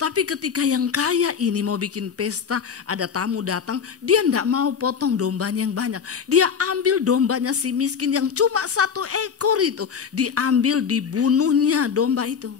Tapi ketika yang kaya ini mau bikin pesta, ada tamu datang, dia enggak mau potong dombanya yang banyak. Dia ambil dombanya si miskin yang cuma satu ekor itu. Diambil, dibunuhnya domba itu.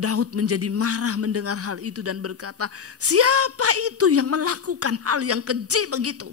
Daud menjadi marah mendengar hal itu dan berkata, siapa itu yang melakukan hal yang keji begitu?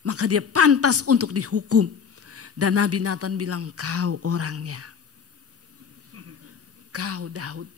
Maka dia pantas untuk dihukum. Dan Nabi Nathan bilang, kau orangnya. Kau Daud.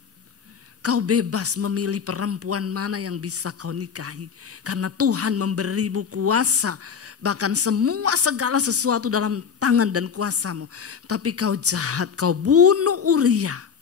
Kau bebas memilih perempuan mana yang bisa kau nikahi. Karena Tuhan memberimu kuasa. Bahkan semua segala sesuatu dalam tangan dan kuasamu. Tapi kau jahat, kau bunuh Uria.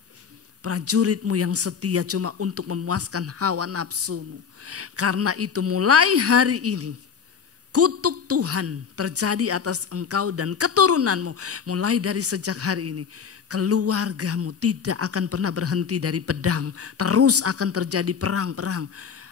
Prajuritmu yang setia cuma untuk memuaskan hawa nafsumu. Karena itu mulai hari ini kutuk Tuhan terjadi atas engkau dan keturunanmu. Mulai dari sejak hari ini keluargamu tidak akan pernah berhenti dari pedang. Terus akan terjadi perang-perang.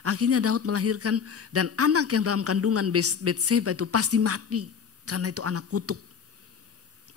Akhirnya Daud melahirkan dan anak yang dalam kandungan Betseba itu pasti mati. Karena itu anak kutuk.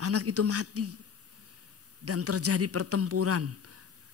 Anak itu mati. Dan terjadi pertempuran.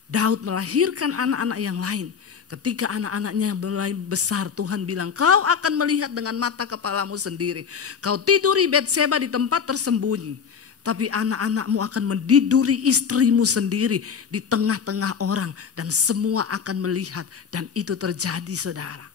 Daud melahirkan anak-anak yang lain. Ketika anak-anaknya mulai besar, Tuhan bilang, kau akan melihat dengan mata kepalamu sendiri. Kau tiduri Betseba di tempat tersembunyi. Tapi anak-anakmu akan mendiduri istrimu sendiri di tengah-tengah orang. Dan semua akan melihat. Dan itu terjadi, saudara.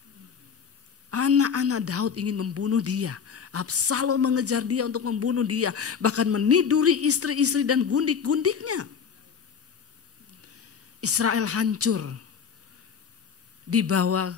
Anak-anak Daud ingin membunuh dia. Absalom mengejar dia untuk membunuh dia. Bahkan meniduri istri-istri dan gundik-gundiknya. Israel hancur di bawah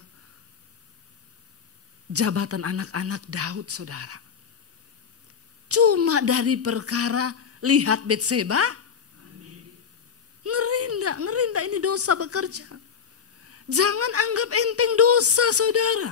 jabatan anak-anak Daud, saudara. Cuma dari perkara lihat Betseba. Ngeri enggak ini dosa bekerja. Jangan anggap enteng dosa, saudara.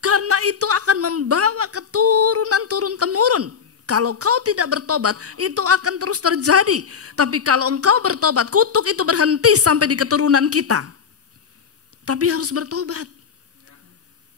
Karena itu akan membawa keturunan turun-temurun. Kalau kau tidak bertobat, itu akan terus terjadi. Tapi kalau engkau bertobat, kutuk itu berhenti sampai di keturunan kita. Tapi harus bertobat.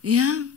Ya.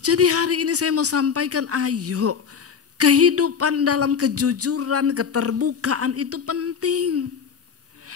Jadi hari ini saya mau sampaikan, ayo. Kehidupan dalam kejujuran, keterbukaan itu penting.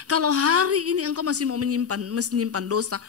Kalau hari ini engkau masih mau menyimpan dosa,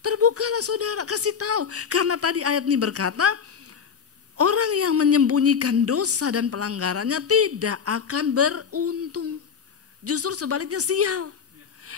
terbukalah saudara, kasih tahu. Karena tadi ayat ini berkata, orang yang menyembunyikan dosa dan pelanggarannya tidak akan beruntung. Justru sebaliknya sial.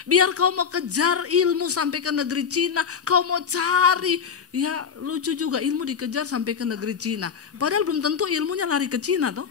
Biar kau mau kejar ilmu sampai ke negeri Cina, kau mau cari, ya lucu juga ilmu dikejar sampai ke negeri Cina. Padahal belum tentu ilmunya lari ke Cina toh.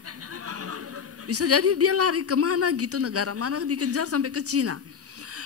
Bisa jadi dia lari kemana gitu, negara mana dikejar sampai ke Cina.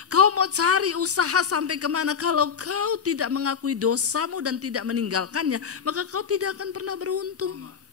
Kau mau cari usaha sampai kemana, kalau kau tidak mengakui dosamu dan tidak meninggalkannya, maka kau tidak akan pernah beruntung.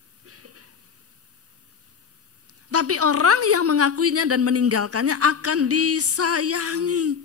Tapi orang yang mengakuinya dan meninggalkannya akan disayangi.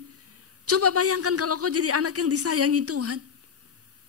Coba bayangkan kalau kau jadi anak yang disayangi Tuhan.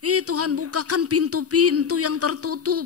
Tuhan bukakan pintu-pintu yang tertutup.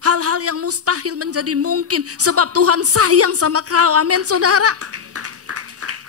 Hal-hal yang mustahil menjadi mungkin sebab Tuhan sayang sama kau. Amin saudara.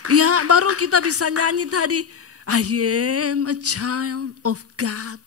Ya, baru kita bisa nyanyi tadi, I am a child of God.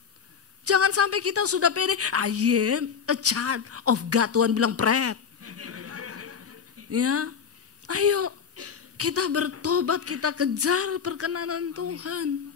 Jangan sampai kita sudah pede, I am a child of God. Tuhan bilang pret. Ya, ayo kita bertobat, kita kejar perkenanan Tuhan.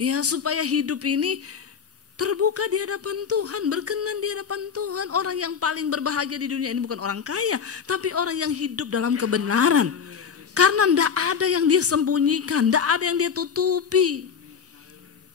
Ya, supaya hidup ini terbuka di hadapan Tuhan, berkenan di hadapan Tuhan. Orang yang paling berbahagia di dunia ini bukan orang kaya, tapi orang yang hidup dalam kebenaran. Karena tidak ada yang dia sembunyikan, tidak ada yang dia tutupi.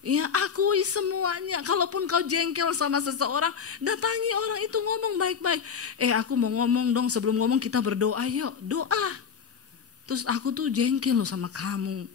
Ya, akui semuanya. Kalaupun kau jengkel sama seseorang, datangi orang itu, ngomong baik-baik. Aku mau ngomong dong, sebelum ngomong kita berdoa, yuk doa. Terus aku tuh jengkel loh sama kamu.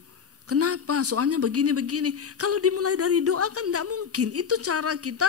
Kenapa? Soalnya begini-begini. Kalau dimulai dari doa kan tidak mungkin. Itu cara kita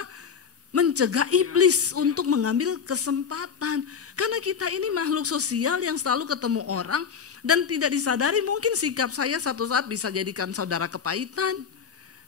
mencegah iblis untuk mengambil kesempatan. Karena kita ini makhluk sosial yang selalu ketemu orang. Dan tidak disadari mungkin sikap saya satu saat bisa jadikan saudara kepahitan.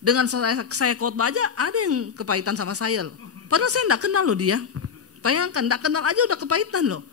Dengan saya khotbah aja ada yang kepahitan sama saya loh. Padahal saya tidak kenal loh dia. Bayangkan, tidak kenal aja udah kepahitan loh.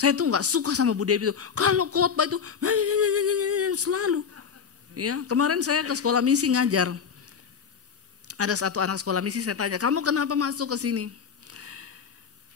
Saya tuh nggak suka sama Bu Devi itu. Kalau khotbah itu selalu. Ya, kemarin saya ke sekolah misi ngajar. Ada satu anak sekolah misi, saya tanya, kamu kenapa masuk ke sini?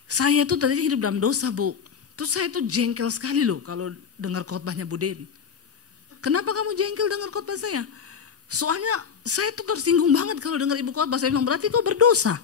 Saya tuh tadinya hidup dalam dosa, Bu. Terus saya tuh jengkel sekali loh kalau dengar khotbahnya Bu Devi. Kenapa kamu jengkel dengar khotbah saya? Soalnya saya tuh tersinggung banget kalau dengar ibu khotbah. Saya bilang, berarti kau berdosa.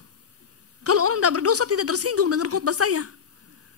Kalau orang tidak berdosa tidak tersinggung dengar khotbah saya.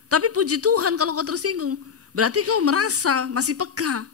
Tapi puji Tuhan kalau kau tersinggung, berarti kau merasa masih peka.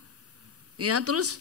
Ya, terus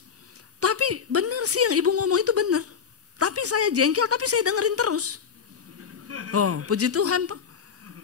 tapi benar sih yang ibu ngomong itu benar. Tapi saya jengkel, tapi saya dengerin terus. Oh, puji Tuhan Pak.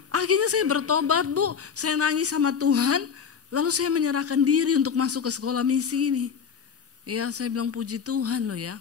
Akhirnya saya bertobat, Bu. Saya nangis sama Tuhan, lalu saya menyerahkan diri untuk masuk ke sekolah misi ini. Ya, saya bilang puji Tuhan loh ya.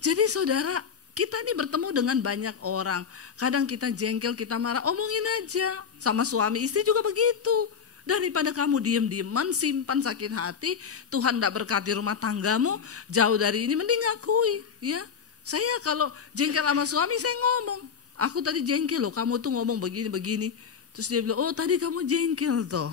Jadi saudara, kita ini bertemu dengan banyak orang. Kadang kita jengkel, kita marah, omongin aja. Sama suami istri juga begitu. Daripada kamu diem-dieman, simpan sakit hati, Tuhan tidak berkati rumah tanggamu, jauh dari ini, mending ngakui. Ya, saya kalau jengkel sama suami, saya ngomong, aku tadi jengkel loh, kamu tuh ngomong begini-begini. Terus dia bilang, oh tadi kamu jengkel toh.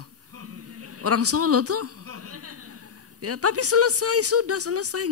Orang Solo tuh. Ya, tapi sudah selesai,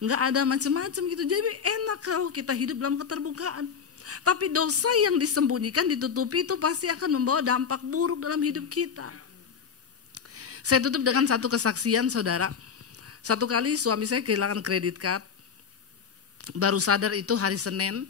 nggak ada macam-macam gitu. Jadi enak kalau kita hidup dalam keterbukaan. Tapi dosa yang disembunyikan, ditutupi itu pasti akan membawa dampak buruk dalam hidup kita. Saya tutup dengan satu kesaksian saudara. Satu kali suami saya kehilangan kredit card. Baru sadar itu hari Senin.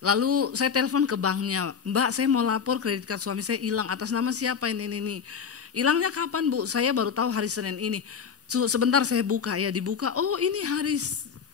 Lalu saya telepon ke banknya, Mbak saya mau lapor kredit card suami saya hilang, atas nama siapa ini. Hilangnya kapan Bu? Saya baru tahu hari Senin ini. Sebentar saya buka ya, dibuka, oh ini hari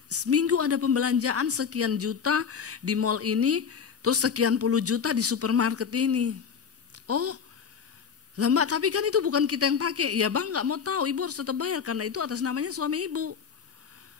seminggu ada pembelanjaan sekian juta di mall ini, terus sekian puluh juta di supermarket ini. Oh, lah Mbak, tapi kan itu bukan kita yang pakai. Ya Bang, nggak mau tahu, ibu harus tetap bayar karena itu atas namanya suami ibu.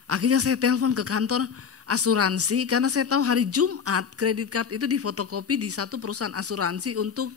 Akhirnya saya telepon ke kantor asuransi karena saya tahu hari Jumat kredit card itu difotokopi di satu perusahaan asuransi untuk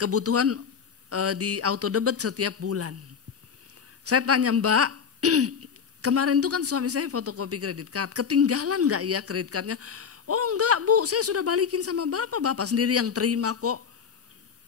kebutuhan di auto debit setiap bulan. Saya tanya, Mbak, kemarin itu kan suami saya fotokopi kredit card, ketinggalan nggak ya kredit cardnya? Oh enggak Bu, saya sudah balikin sama bapak sendiri yang terima kok.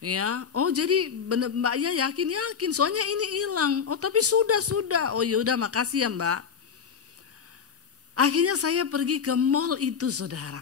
Ya, oh jadi bener, Mbak ya yakin, soalnya ini hilang. Oh tapi sudah. Oh yaudah, makasih ya Mbak. Akhirnya saya pergi ke mall itu, saudara.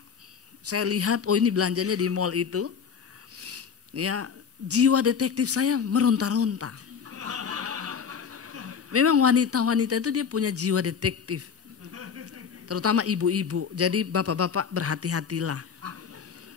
Saya lihat, oh ini belanjanya di mall itu. Ya, jiwa detektif saya meronta-ronta. Memang wanita-wanita itu dia punya jiwa detektif. Terutama ibu-ibu. Jadi bapak-bapak berhati-hatilah.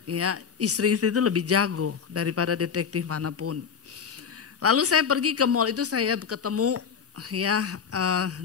Ya, istri-istri itu lebih jago daripada detektif manapun. Lalu saya pergi ke mall itu, saya ketemu ya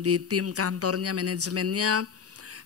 di tim kantornya, manajemennya.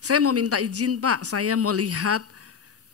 Saya mau minta izin Pak, saya mau lihat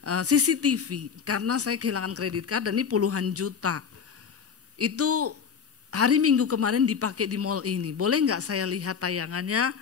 CCTV karena saya kehilangan kredit card dan ini puluhan juta. Itu hari Minggu kemarin dipakai di mall ini. Boleh nggak saya lihat tayangannya?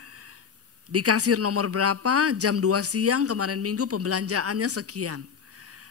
Di kasir nomor berapa, jam 2 siang kemarin Minggu pembelanjaannya sekian.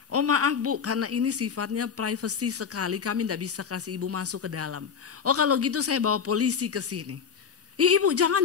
Oh maaf Bu, karena ini sifatnya privacy sekali, kami tidak bisa kasih ibu masuk ke dalam. Oh kalau gitu saya bawa polisi ke sini. Ibu jangan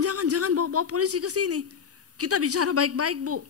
bawa polisi ke sini. Kita bicara baik-baik Bu.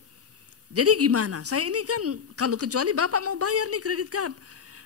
Jadi gimana? Saya ini kan kalau kecuali Bapak mau bayar nih kredit card.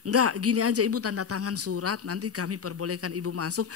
Enggak, gini aja Ibu tanda tangan surat, nanti kami perbolehkan Ibu masuk.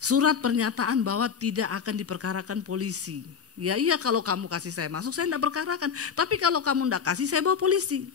Surat pernyataan bahwa tidak akan diperkarakan polisi. Ya iya, kalau kamu kasih saya masuk, saya tidak perkarakan. Tapi kalau kamu tidak kasih, saya bawa polisi.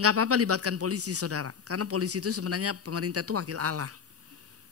Enggak apa-apa libatkan polisi saudara. Karena polisi itu sebenarnya pemerintah itu wakil Allah.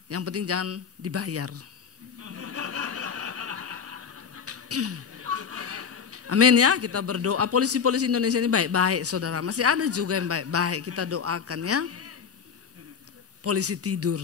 Yang penting jangan dibayar. Amin ya, kita berdoa. Polisi-polisi Indonesia ini baik-baik saudara. Masih ada juga yang baik-baik, kita doakan ya. Polisi tidur.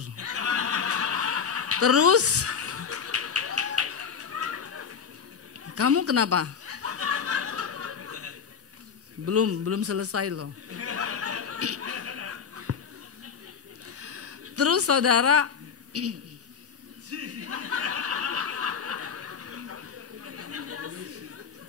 Terus, kamu kenapa? Belum selesai loh. Terus saudara,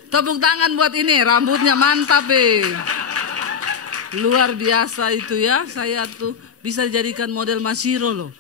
tepuk tangan buat ini, rambutnya mantap luar biasa itu ya. Saya tuh bisa dijadikan model Mas Shiro loh.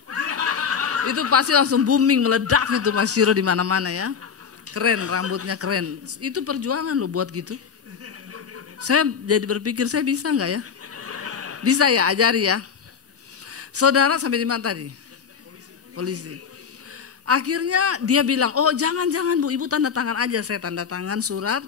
Itu pasti langsung booming, meledak itu Mas Shiro di mana-mana ya. Keren, rambutnya keren. Itu perjuangan loh buat gitu. Saya jadi berpikir saya bisa nggak ya? Bisa ya, ajari ya. Saudara sampai di mana tadi? Polisi. Akhirnya dia bilang, oh jangan Bu, Ibu tanda tangan aja. Saya tanda tangan surat,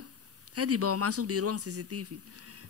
saya dibawa masuk di ruang CCTV.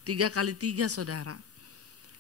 3x3 saudara.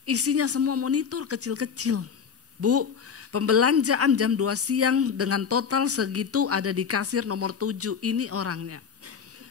Isinya semua monitor kecil-kecil. Bu, pembelanjaan jam 2 siang dengan total segitu ada di kasir nomor 7. Ini orangnya.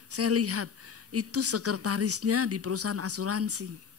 Saya lihat, itu sekretarisnya di perusahaan asuransi.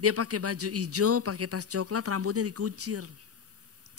Dia pakai baju hijau, pakai tas coklat, rambutnya dikucir.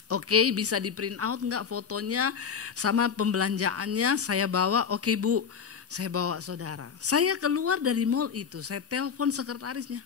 Oke, bisa di print out enggak fotonya sama pembelanjaannya, saya bawa. Oke Bu, saya bawa saudara. Saya keluar dari mall itu, saya telepon sekretarisnya.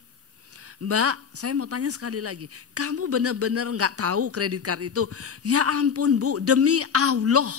Mbak, saya mau tanya sekali lagi, kamu benar-benar enggak tahu kredit card itu? Ya ampun Bu, demi Allah.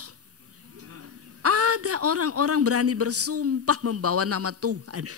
Ada orang-orang berani bersumpah membawa nama Tuhan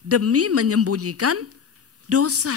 demi menyembunyikan dosa.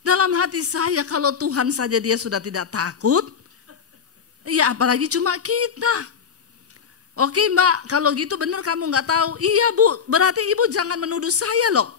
Dalam hati saya, kalau Tuhan saja dia sudah tidak takut, ya apalagi cuma kita. Oke Mbak, kalau gitu benar kamu nggak tahu. Iya Bu, berarti Ibu jangan menuduh saya loh.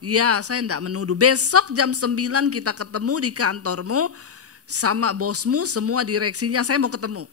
Ya, saya enggak menuduh. Besok jam 9 kita ketemu di kantormu sama bosmu, semua direksinya, saya mau ketemu.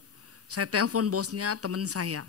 Saya telepon bosnya, teman saya.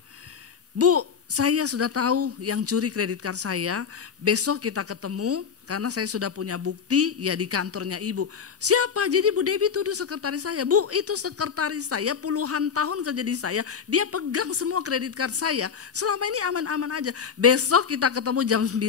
Bu, saya sudah tahu yang curi kredit card saya. Besok kita ketemu karena saya sudah punya bukti ya di kantornya Ibu. Siapa? Jadi Bu Debbie tuduh sekretaris saya. Bu, itu sekretaris saya puluhan tahun kerja di saya. Dia pegang semua kredit card saya. Selama ini aman-aman aja. Besok kita ketemu jam 9.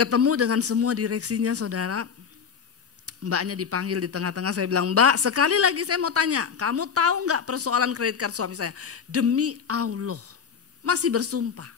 Ketemu dengan semua direksinya saudara. Mbaknya dipanggil di tengah-tengah, saya bilang, Mbak sekali lagi saya mau tanya, kamu tahu nggak persoalan kredit card suami saya? Demi Allah, masih bersumpah.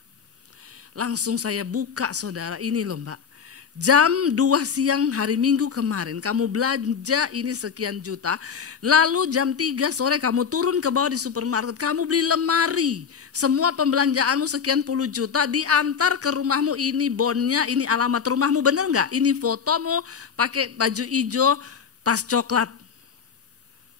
Langsung saya buka saudara, ini loh Mbak. Jam 2 siang hari Minggu kemarin kamu belanja ini sekian juta. Lalu jam 3 sore kamu turun ke bawah di supermarket. Kamu beli lemari. Semua pembelanjaanmu sekian puluh juta diantar ke rumahmu. Ini bonnya, ini alamat rumahmu, bener gak? Ini fotomu pakai baju hijau, tas coklat.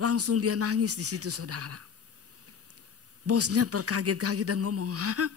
Langsung dia nangis di situ saudara. Bosnya terkaget-kaget dan ngomong, hah?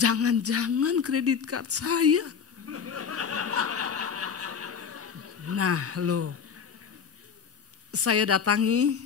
Jangan-jangan kredit card saya. Nah loh, saya datangi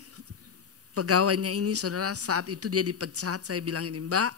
pegawainya ini saudara, saat itu dia dipecat. Saya bilang ini, Mbak,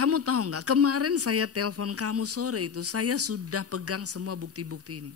kamu tahu nggak, kemarin saya telepon kamu sore itu, saya sudah pegang semua bukti-bukti ini.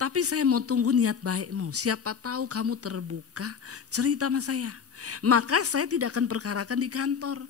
Tapi saya mau tunggu niat baikmu, siapa tahu kamu terbuka cerita sama saya. Maka saya tidak akan perkarakan di kantor.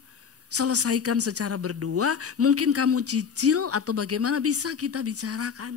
Selesaikan secara berdua, mungkin kamu cicil atau bagaimana bisa kita bicarakan.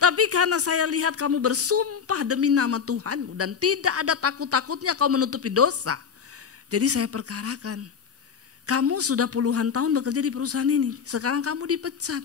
Tapi karena saya lihat kamu bersumpah demi nama Tuhanmu dan tidak ada takut-takutnya kau menutupi dosa, jadi saya perkarakan. Kamu sudah puluhan tahun bekerja di perusahaan ini, sekarang kamu dipecat.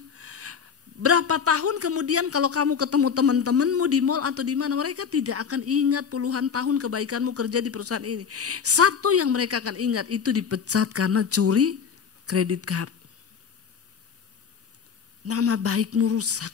Berapa tahun kemudian kalau kamu ketemu teman-temanmu di mall atau di mana, mereka tidak akan ingat puluhan tahun kebaikanmu kerja di perusahaan ini. Satu yang mereka akan ingat itu dipecat karena curi kredit card. Nama baikmu rusak.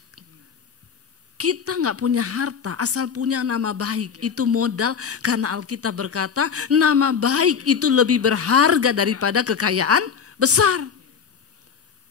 Kita gak punya harta, asal punya nama baik. Itu modal, karena Alkitab berkata nama baik itu lebih berharga daripada kekayaan besar.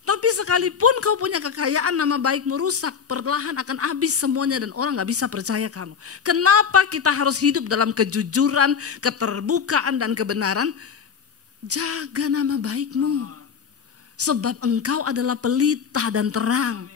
Tapi sekalipun kau punya kekayaan, nama baikmu rusak, perlahan akan habis semuanya dan orang gak bisa percaya kamu. Kenapa kita harus hidup dalam kejujuran, keterbukaan dan kebenaran? Jaga nama baikmu. Sebab engkau adalah pelita dan terang.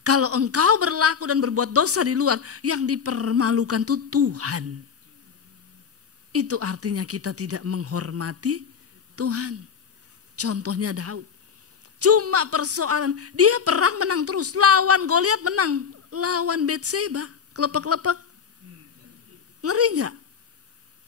Kalau engkau berlaku dan berbuat dosa di luar, yang dipermalukan itu Tuhan. Itu artinya kita tidak menghormati Tuhan. Contohnya Daud. Cuma persoalan, dia perang menang terus. Lawan Goliat menang. Lawan Betseba, kelepek-kelepek. Ngeri gak?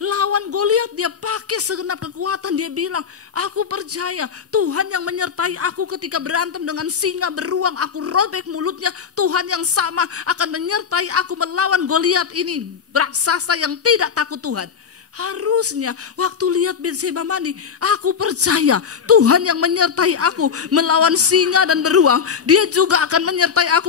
Lawan Goliat dia pakai segenap kekuatan. Dia bilang, aku percaya Tuhan yang menyertai aku ketika berantem dengan singa beruang. Aku robek mulutnya. Tuhan yang sama akan menyertai aku melawan Goliat ini. Raksasa yang tidak takut Tuhan. Harusnya waktu lihat Betseba mandi, aku percaya Tuhan yang menyertai aku melawan singa dan beruang, dia juga akan menyertai aku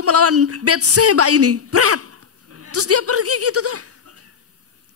melawan Betseba ini. Berat. Terus dia pergi gitu tuh.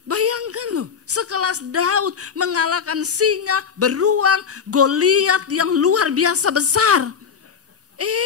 Bayangkan loh, sekelas Daud mengalahkan singa, beruang, Goliat yang luar biasa besar.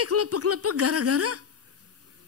Kelepek-kelepek gara-gara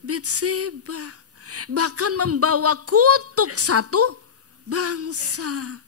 Betseba. Bahkan membawa kutuk satu bangsa.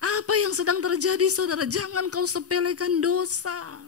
Apa yang sedang terjadi saudara? Jangan kau sepelekan dosa.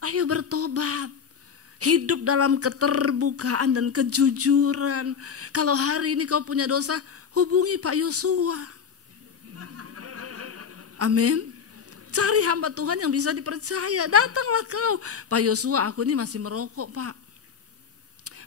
Ayo bertobat. Hidup dalam keterbukaan dan kejujuran. Kalau hari ini kau punya dosa, hubungi Pak Yosua. Amin. Cari hamba Tuhan yang bisa dipercaya. Datanglah kau. Pak Yosua, aku ini masih merokok Pak.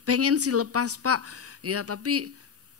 Pengen sih lepas Pak. Ya tapi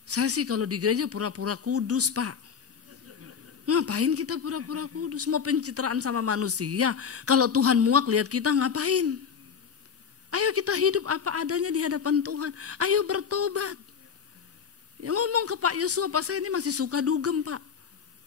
saya sih kalau di gereja pura-pura kudus Pak. Ngapain kita pura-pura kudus? Mau pencitraan sama manusia. Kalau Tuhan muak lihat kita ngapain? Ayo kita hidup apa adanya di hadapan Tuhan. Ayo bertobat. Ya ngomong ke Pak Yosua, Pak saya ini masih suka dugem Pak.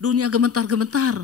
Dunia gemetar-gemetar.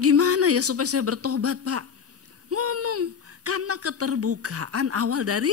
Gimana ya supaya saya bertobat Pak? Ngomong. Karena keterbukaan awal dari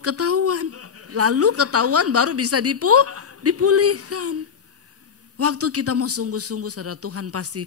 ketahuan. Lalu ketahuan baru bisa dipulihkan. Waktu kita mau sungguh-sungguh saudara, Tuhan pasti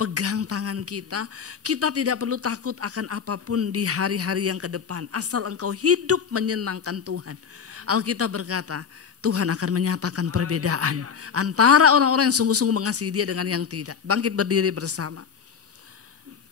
pegang tangan kita. Kita tidak perlu takut akan apapun di hari-hari yang ke depan. Asal engkau hidup menyenangkan Tuhan. Alkitab berkata, Tuhan akan menyatakan perbedaan antara orang-orang yang sungguh-sungguh mengasihi Dia dengan yang tidak. Bangkit berdiri bersama.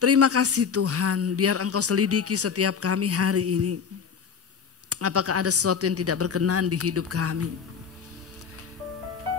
Terima kasih Tuhan, biar engkau selidiki setiap kami hari ini. Apakah ada sesuatu yang tidak berkenan di hidup kami?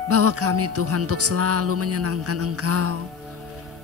Bawa kami Tuhan untuk selalu menyenangkan Engkau.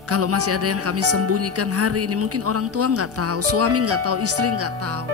Kalau masih ada yang kami sembunyikan hari ini, mungkin orang tua gak tahu, suami gak tahu, istri gak tahu.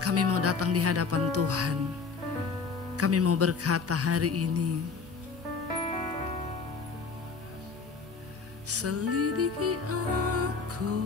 Kami mau datang di hadapan Tuhan. Kami mau berkata hari ini, selidiki aku aku,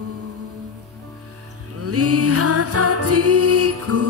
lihat hatiku,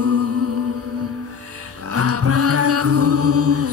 apakah ku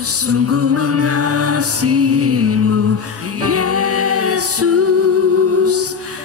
sungguh mengasihimu, Yesus,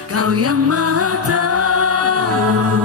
Kau yang Maha Tahu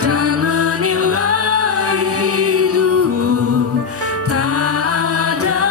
dan menilai hidupku, tak ada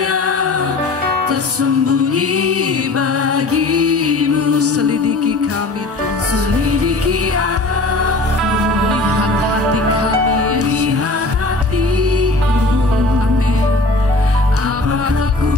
yang tersembunyi bagimu. Selidiki kami Tuhan, selidiki aku, lihat hati kami, lihat hatiku, amin. Apakah ku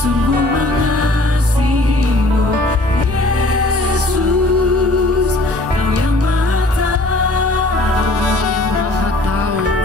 sungguh mengasihimu, Yesus, Kau yang Maha Tahu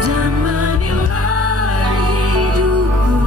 dan menilai hidupku,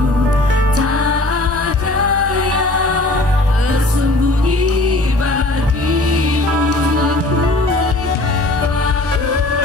tak ada yang tersembunyi bagimu. Aku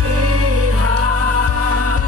lihat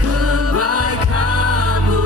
kebaikan-Mu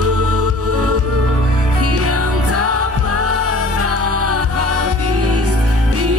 yang tak pernah habis di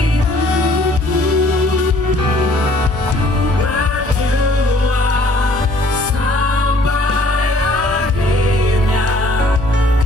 hidupku. Ku berjuang sampai akhirnya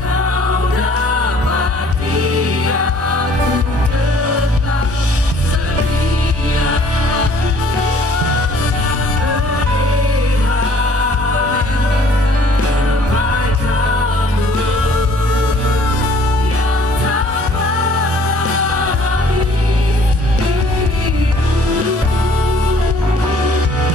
Kau dapati aku tetap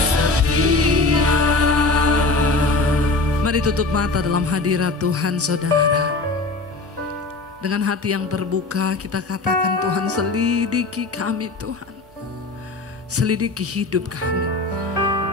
setia. Mari tutup mata dalam hadirat Tuhan, saudara. Dengan hati yang terbuka kita katakan, Tuhan, selidiki kami Tuhan. Selidiki hidup kami.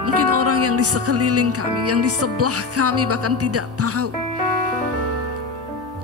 Mungkin orang yang di sekeliling kami, yang di sebelah kami bahkan tidak tahu.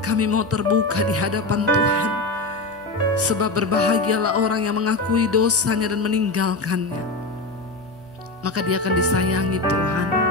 Kami mau terbuka di hadapan Tuhan. Sebab berbahagialah orang yang mengakui dosanya dan meninggalkannya. Maka dia akan disayangi Tuhan.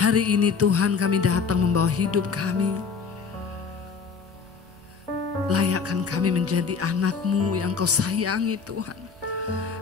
Hari ini Tuhan, kami datang membawa hidup kami. Layakkan kami menjadi anak-Mu yang Kau sayangi Tuhan.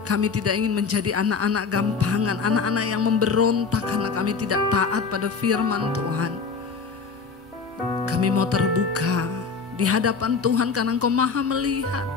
Kami tidak ingin menjadi anak-anak gampangan, anak-anak yang memberontak karena kami tidak taat pada firman Tuhan. Kami mau terbuka di hadapan Tuhan karena Engkau Maha melihat.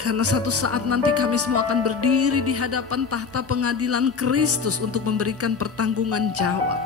Karena satu saat nanti kami semua akan berdiri di hadapan tahta pengadilan Kristus untuk memberikan pertanggungan jawab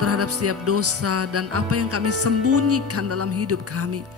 terhadap setiap dosa dan apa yang kami sembunyikan dalam hidup kami.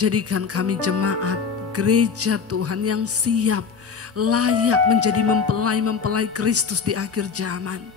Jadikan kami jemaat gereja Tuhan yang siap, layak menjadi mempelai-mempelai Kristus di akhir zaman.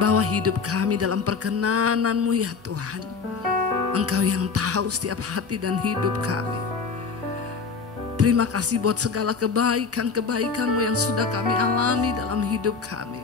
Bawa hidup kami dalam perkenanan-Mu ya Tuhan. Engkau yang tahu setiap hati dan hidup kami. Terima kasih buat segala kebaikan-kebaikan-Mu yang sudah kami alami dalam hidup kami.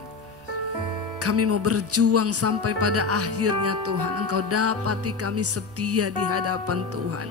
Kami mau berjuang sampai pada akhirnya Tuhan. Engkau dapati kami setia di hadapan Tuhan.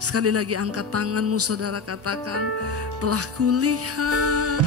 Sekali lagi angkat tangan-Mu saudara, katakan, telah kulihat,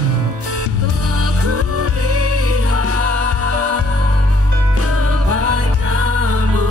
telah kulihat kebaikan-Mu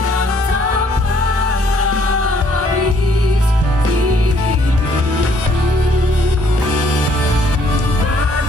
yang tak pernah habis di hidupku. Berjuang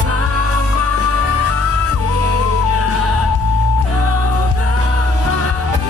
sampai akhirnya Kau dapati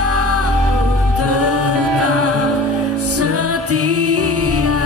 aku tetap setia.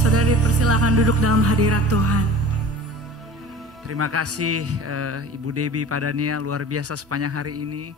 Saudari persilakan duduk dalam hadirat Tuhan. Terima kasih Ibu Debbie Padania, luar biasa sepanjang hari ini.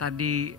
Tadi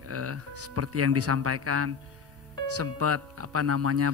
seperti yang disampaikan, sempat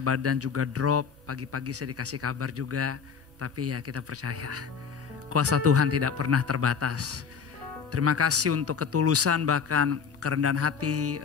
badan juga drop, pagi-pagi saya dikasih kabar juga. Tapi ya kita percaya Kuasa Tuhan tidak pernah terbatas. Terima kasih untuk ketulusan bahkan kerendahan hati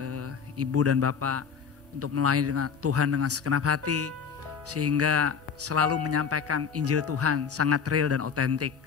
Ibu dan Bapak untuk melayani dengan Tuhan dengan segenap hati, sehingga selalu menyampaikan Injil Tuhan sangat real dan otentik.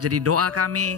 Jadi doa kami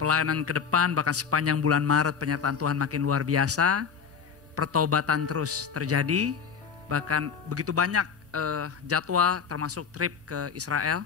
pelayanan ke depan bahkan sepanjang bulan Maret penyertaan Tuhan makin luar biasa, pertobatan terus terjadi, bahkan begitu banyak jadwal termasuk trip ke Israel.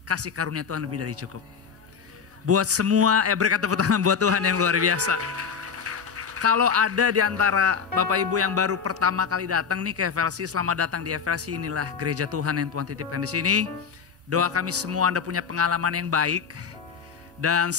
Kasih karunia Tuhan lebih dari cukup. Buat semua, berikan tepuk tangan buat Tuhan yang luar biasa. Kalau ada di antara Bapak Ibu yang baru pertama kali datang nih ke FLC, selamat datang di FLC. Inilah gereja Tuhan yang Tuhan titipkan di sini. Doa kami semua Anda punya pengalaman yang baik. Dan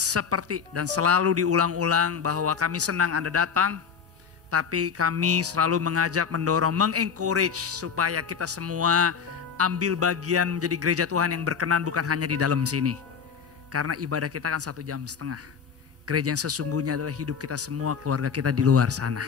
selalu diulang-ulang bahwa kami senang Anda datang. Tapi kami selalu mengajak, mendorong, mengencourage supaya kita semua ambil bagian menjadi gereja Tuhan yang berkenan bukan hanya di dalam sini. Karena ibadah kita kan 1,5 jam. Gereja yang sesungguhnya adalah hidup kita semua, keluarga kita di luar sana.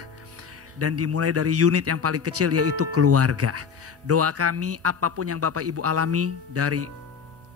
Dan dimulai dari unit yang paling kecil yaitu keluarga. Doa kami apapun yang Bapak Ibu alami dari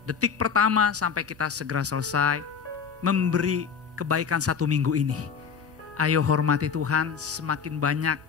detik pertama sampai kita segera selesai. Memberi kebaikan 1 minggu ini. Ayo hormati Tuhan, semakin banyak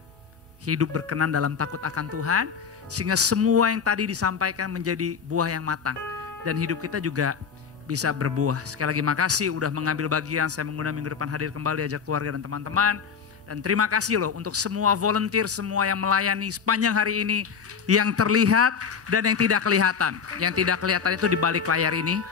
hidup berkenan dalam takut akan Tuhan. Sehingga semua yang tadi disampaikan menjadi buah yang matang. Dan hidup kita juga bisa berbuah. Sekali lagi makasih udah mengambil bagian. Saya mengundang minggu depan hadir kembali, ajak keluarga dan teman-teman. Dan terima kasih loh untuk semua volunteer, semua yang melayani sepanjang hari ini. Yang terlihat dan yang tidak kelihatan. Yang tidak kelihatan itu di balik layar ini.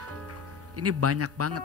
Ini banyak banget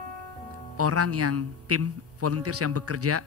orang yang tim volunteer yang bekerja.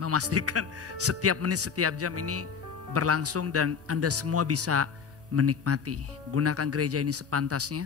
Memastikan setiap menit, setiap jam ini berlangsung dan Anda semua bisa menikmati. Gunakan gereja ini sepantasnya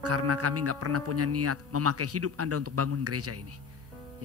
karena kami gak pernah punya niat memakai hidup Anda untuk bangun gereja ini.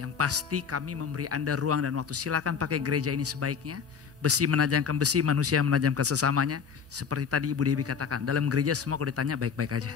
Yang pasti kami memberi Anda ruang dan waktu. Silakan pakai gereja ini sebaiknya. Besi menajamkan besi, manusia menajamkan sesamanya. Seperti tadi Ibu Debbie katakan, dalam gereja semua kalau ditanya baik-baik aja.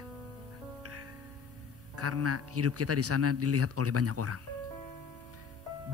Karena hidup kita di sana dilihat oleh banyak orang.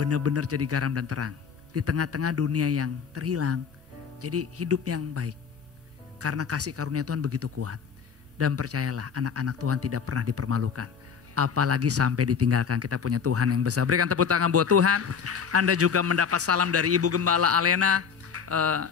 Benar-benar jadi garam dan terang di tengah-tengah dunia yang terhilang. Jadi hidup yang baik. Karena kasih karunia Tuhan begitu kuat. Dan percayalah anak-anak Tuhan tidak pernah dipermalukan. Apalagi sampai ditinggalkan. Kita punya Tuhan yang besar. Berikan tepuk tangan buat Tuhan. Anda juga mendapat salam dari Ibu Gembala Alena.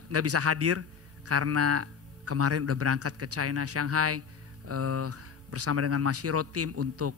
Gak bisa hadir karena kemarin udah berangkat ke China, Shanghai. Bersama dengan Mashiro Team untuk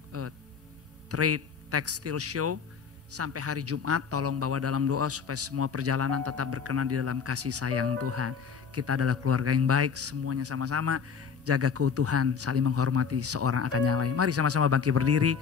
Trade Textile Show. Sampai hari Jumat tolong bawa dalam doa supaya semua perjalanan tetap berkenan di dalam kasih sayang Tuhan. Kita adalah keluarga yang baik, semuanya sama-sama jaga keutuhan, saling menghormati seorang akan yang lain. Mari sama-sama bangkit berdiri,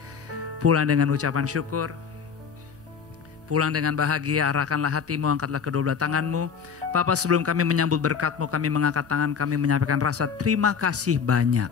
pulang dengan ucapan syukur. Pulang dengan bahagia, arahkanlah hatimu, angkatlah kedua belah tanganmu. Bapa, sebelum kami menyambut berkat-Mu, kami mengangkat tangan, kami menyampaikan rasa terima kasih banyak.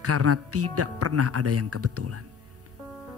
Karena tidak pernah ada yang kebetulan.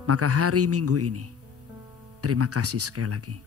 Maka hari Minggu ini, terima kasih sekali lagi.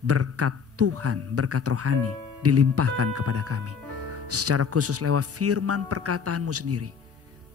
Berkat Tuhan, berkat rohani dilimpahkan kepada kami. Secara khusus lewat firman perkataan-Mu sendiri.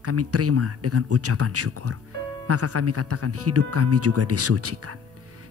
Kami terima dengan ucapan syukur. Maka kami katakan hidup kami juga disucikan.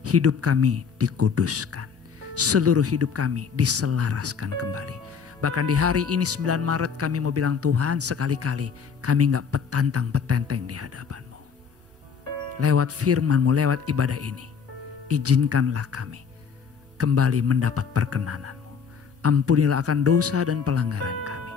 Hidup kami dikuduskan. Seluruh hidup kami diselaraskan kembali. Bahkan di hari ini 9 Maret kami mau bilang Tuhan sekali-kali kami gak petantang-petenteng di hadapan-Mu. Lewat firman-Mu, lewat ibadah ini, izinkanlah kami kembali mendapat perkenanan-Mu. Ampunilah akan dosa dan pelanggaran kami.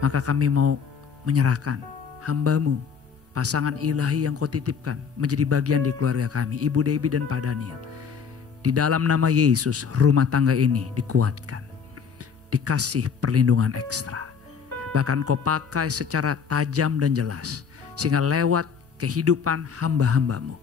Maka kami mau menyerahkan hamba-Mu, pasangan ilahi yang Kau titipkan menjadi bagian di keluarga kami, Ibu Debbie dan Pak Daniel. Di dalam nama Yesus, rumah tangga ini dikuatkan, dikasih perlindungan ekstra. Bahkan Kau pakai secara tajam dan jelas, sehingga lewat kehidupan hamba-hamba-Mu,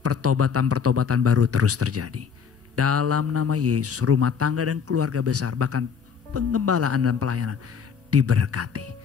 pertobatan-pertobatan baru terus terjadi. Dalam nama Yesus, rumah tangga dan keluarga besar, bahkan pengembalaan dan pelayanan diberkati.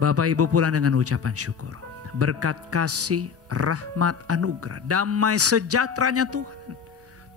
Bapak Ibu pulang dengan ucapan syukur. Berkat kasih, rahmat, anugerah, damai sejahteranya Tuhan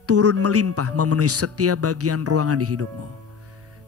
turun melimpah memenuhi setiap bagian ruangan di hidup-Mu.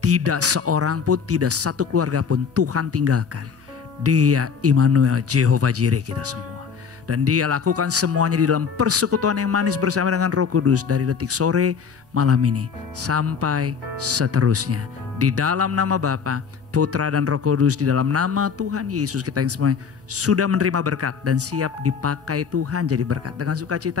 Tidak seorang pun, tidak satu keluarga pun Tuhan tinggalkan. Dia Immanuel, Jehovah Jireh kita semua. Dan Dia lakukan semuanya di dalam persekutuan yang manis bersama dengan Roh Kudus dari detik sore malam ini sampai seterusnya. Di dalam nama Bapa Putra dan Roh Kudus, di dalam nama Tuhan Yesus kita yang semua sudah menerima berkat dan siap dipakai Tuhan jadi berkat. Dengan sukacita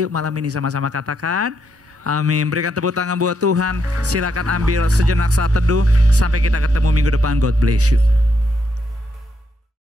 yuk malam ini sama-sama katakan amin. Berikan tepuk tangan buat Tuhan. Silakan ambil sejenak saat teduh. Sampai kita ketemu minggu depan. God bless you.